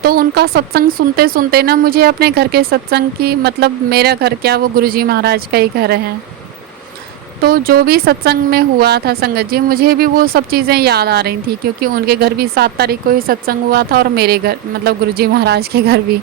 तो उनका सत्संग सुनते सुनते ना मुझे अपने घर के सत्संग की, मतलब मेरा घर क्या, वो गुरुजी महाराज का ही घर है। तो जो भी सत्संग में हुआ था संगत जी, मुझे भी वो सब चीज़ें याद आ रही थी, क्योंकि उनके घर भी 7 तारीख को ही सत्संग हुआ था और मेरे घर मतलब गुरुजी महाराज के घर भी।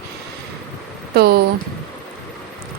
तो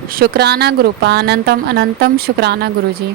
शुक्राना गुरुपा, अनंतम अनंतम शुक्राना गुरुजी।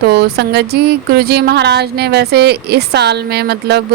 तो संगत जी, गुरुजी महाराज ने वैसे इस साल में मतलब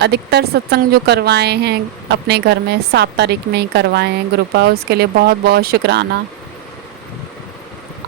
अधिकतर सत्संग जो करवाए हैं अपने घर में 7 तारीख में ही करवाए हैं गुरुपा, उसके लिए बहुत बहुत शुक्राना।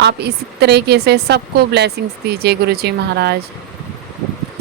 आप इस तरीके से सबको ब्लेसिंग्स दीजिए गुरुजी महाराज,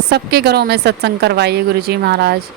सबके घरों में सत्संग करवाइए गुरुजी महाराज।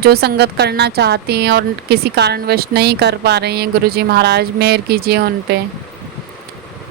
जो संगत करना चाहती हैं और किसी कारणवश नहीं कर पा रही हैं, गुरुजी महाराज मेहर कीजिए उन पे,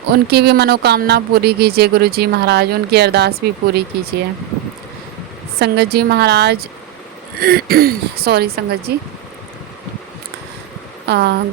उनकी भी मनोकामना पूरी कीजिए गुरुजी महाराज, उनकी अरदास भी पूरी कीजिए संगत जी महाराज। सॉरी संगत जी,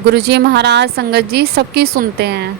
गुरुजी महाराज संगत जी सबकी सुनते हैं।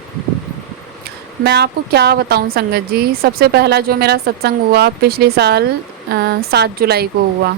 मैं आपको क्या बताऊं संगत जी, सबसे पहला जो मेरा सत्संग हुआ पिछले साल 7 जुलाई को हुआ,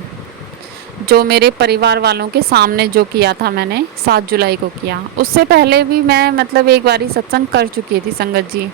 जो मेरे परिवार वालों के सामने जो किया था मैंने 7 जुलाई को किया। उससे पहले भी मैं मतलब एक बारी सत्संग कर चुकी थी संगत जी,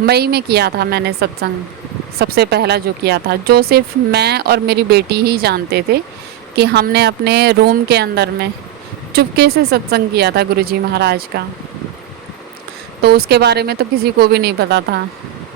मई में किया था मैंने सत्संग। सबसे पहला जो किया था, जो सिर्फ मैं और मेरी बेटी ही जानते थे कि हमने अपने रूम के अंदर में चुपके से सत्संग किया था गुरुजी महाराज का। तो उसके बारे में तो किसी को भी नहीं पता था।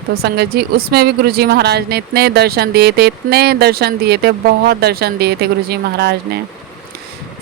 तो संगत जी उसमें भी गुरुजी महाराज ने इतने दर्शन दिए थे, इतने दर्शन दिए थे, बहुत दर्शन दिए थे गुरुजी महाराज ने।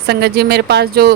संगत जी मेरे पास जो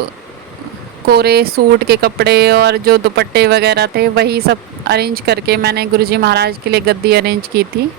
कोरे सूट के कपड़े और जो दुपट्टे वगैरह थे वही सब अरेंज करके मैंने गुरुजी महाराज के लिए गद्दी अरेंज की थी।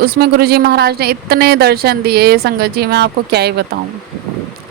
उसमें गुरुजी महाराज ने इतने दर्शन दिए संगत जी, मैं आपको क्या ही बताऊं।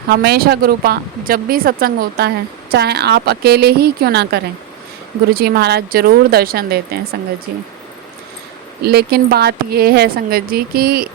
हमेशा गुरुपा जब भी सत्संग होता है, चाहे आप अकेले ही क्यों ना करें, गुरुजी महाराज ज़रूर दर्शन देते हैं संगत जी। लेकिन बात ये है संगत जी कि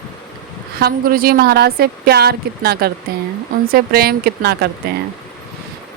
हम गुरुजी महाराज से प्यार कितना करते हैं, उनसे प्रेम कितना करते हैं।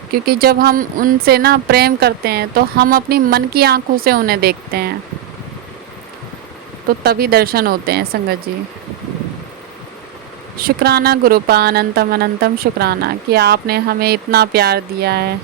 क्योंकि जब हम उनसे ना प्रेम करते हैं तो हम अपनी मन की आंखों से उन्हें देखते हैं, तो तभी दर्शन होते हैं संगत जी। शुक्राना गुरुपा, अनंतम अनंतम शुक्राना कि आपने हमें इतना प्यार दिया है,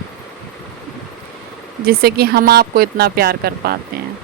जिससे कि हम आपको इतना प्यार कर पाते हैं।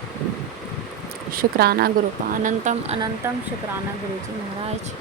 शुक्राना गुरुपा, अनंतम अनंतम शुक्राना गुरुजी महाराज।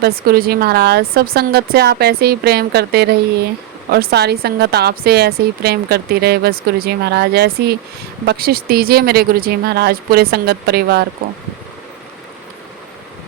बस गुरुजी महाराज सब संगत से आप ऐसे ही प्रेम करते रहिए और सारी संगत आपसे ऐसे ही प्रेम करती रहे। बस गुरुजी महाराज ऐसी बख्शिश दीजिए मेरे गुरुजी महाराज पूरे संगत परिवार को।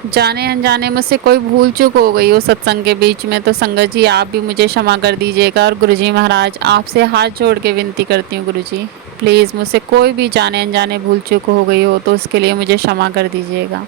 जाने अनजाने मुझसे कोई भूल चूक हो गई हो सत्संग के बीच में तो संगत जी आप भी मुझे क्षमा कर दीजिएगा। और गुरुजी महाराज आपसे हाथ जोड़ के विनती करती हूँ गुरुजी, प्लीज़ मुझसे कोई भी जाने अनजाने भूल चूक हो गई हो तो उसके लिए मुझे क्षमा कर दीजिएगा।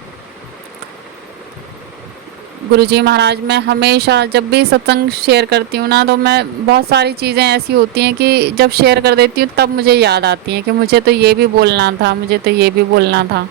गुरुजी महाराज मैं हमेशा जब भी सत्संग शेयर करती हूँ ना, तो मैं बहुत सारी चीज़ें ऐसी होती हैं कि जब शेयर कर देती हूँ तब मुझे याद आती हैं कि मुझे तो ये भी बोलना था, मुझे तो ये भी बोलना था,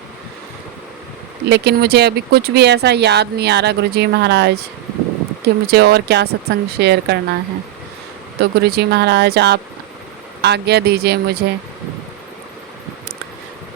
लेकिन मुझे अभी कुछ भी ऐसा याद नहीं आ रहा गुरुजी महाराज कि मुझे और क्या सत्संग शेयर करना है। तो गुरुजी महाराज आप आज्ञा दीजिए मुझे।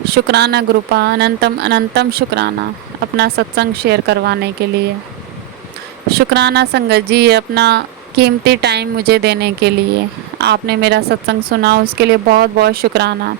शुक्राना गुरुपा, अनंतम अनंतम शुक्राना अपना सत्संग शेयर करवाने के लिए। शुक्राना संगत जी अपना कीमती टाइम मुझे देने के लिए, आपने मेरा सत्संग सुना उसके लिए बहुत बहुत शुक्राना।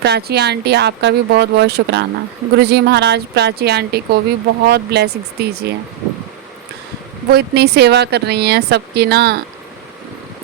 प्राची आंटी आपका भी बहुत बहुत शुक्राना। गुरुजी महाराज प्राची आंटी को भी बहुत ब्लेसिंग्स दीजिए, वो इतनी सेवा कर रही हैं सबकी ना,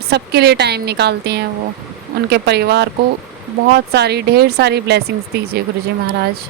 सबके लिए टाइम निकालती हैं वो, उनके परिवार को बहुत सारी ढेर सारी ब्लेसिंग्स दीजिए गुरुजी महाराज।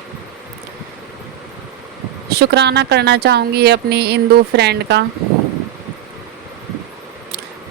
शुक्राना करना चाहूँगी अपनी इंदू फ्रेंड का,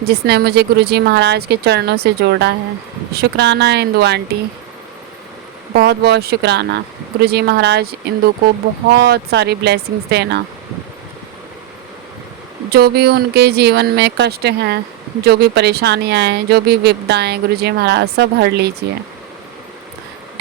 जिसने मुझे गुरुजी महाराज के चरणों से जोड़ा है। शुक्राना है इंदू आंटी, बहुत बहुत शुक्राना। गुरुजी महाराज इंदू को बहुत सारी ब्लेसिंग्स देना, जो भी उनके जीवन में कष्ट हैं, जो भी परेशानियां हैं, जो भी विपदाएं, गुरुजी महाराज सब हर लीजिए।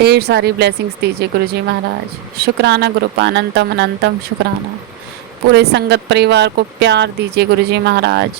ढेर सारी ब्लेसिंग्स दीजिए गुरुजी महाराज। शुक्राना गुरुपा, अनंतम अनंतम शुक्राना। पूरे संगत परिवार को प्यार दीजिए गुरुजी महाराज।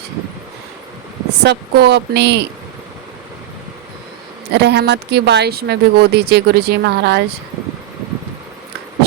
सबको अपनी रहमत की बारिश में भिगो दीजिए गुरुजी महाराज।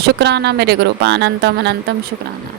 शुक्राना मेरे गुरुपा, अनंतम अनंतम शुक्राना।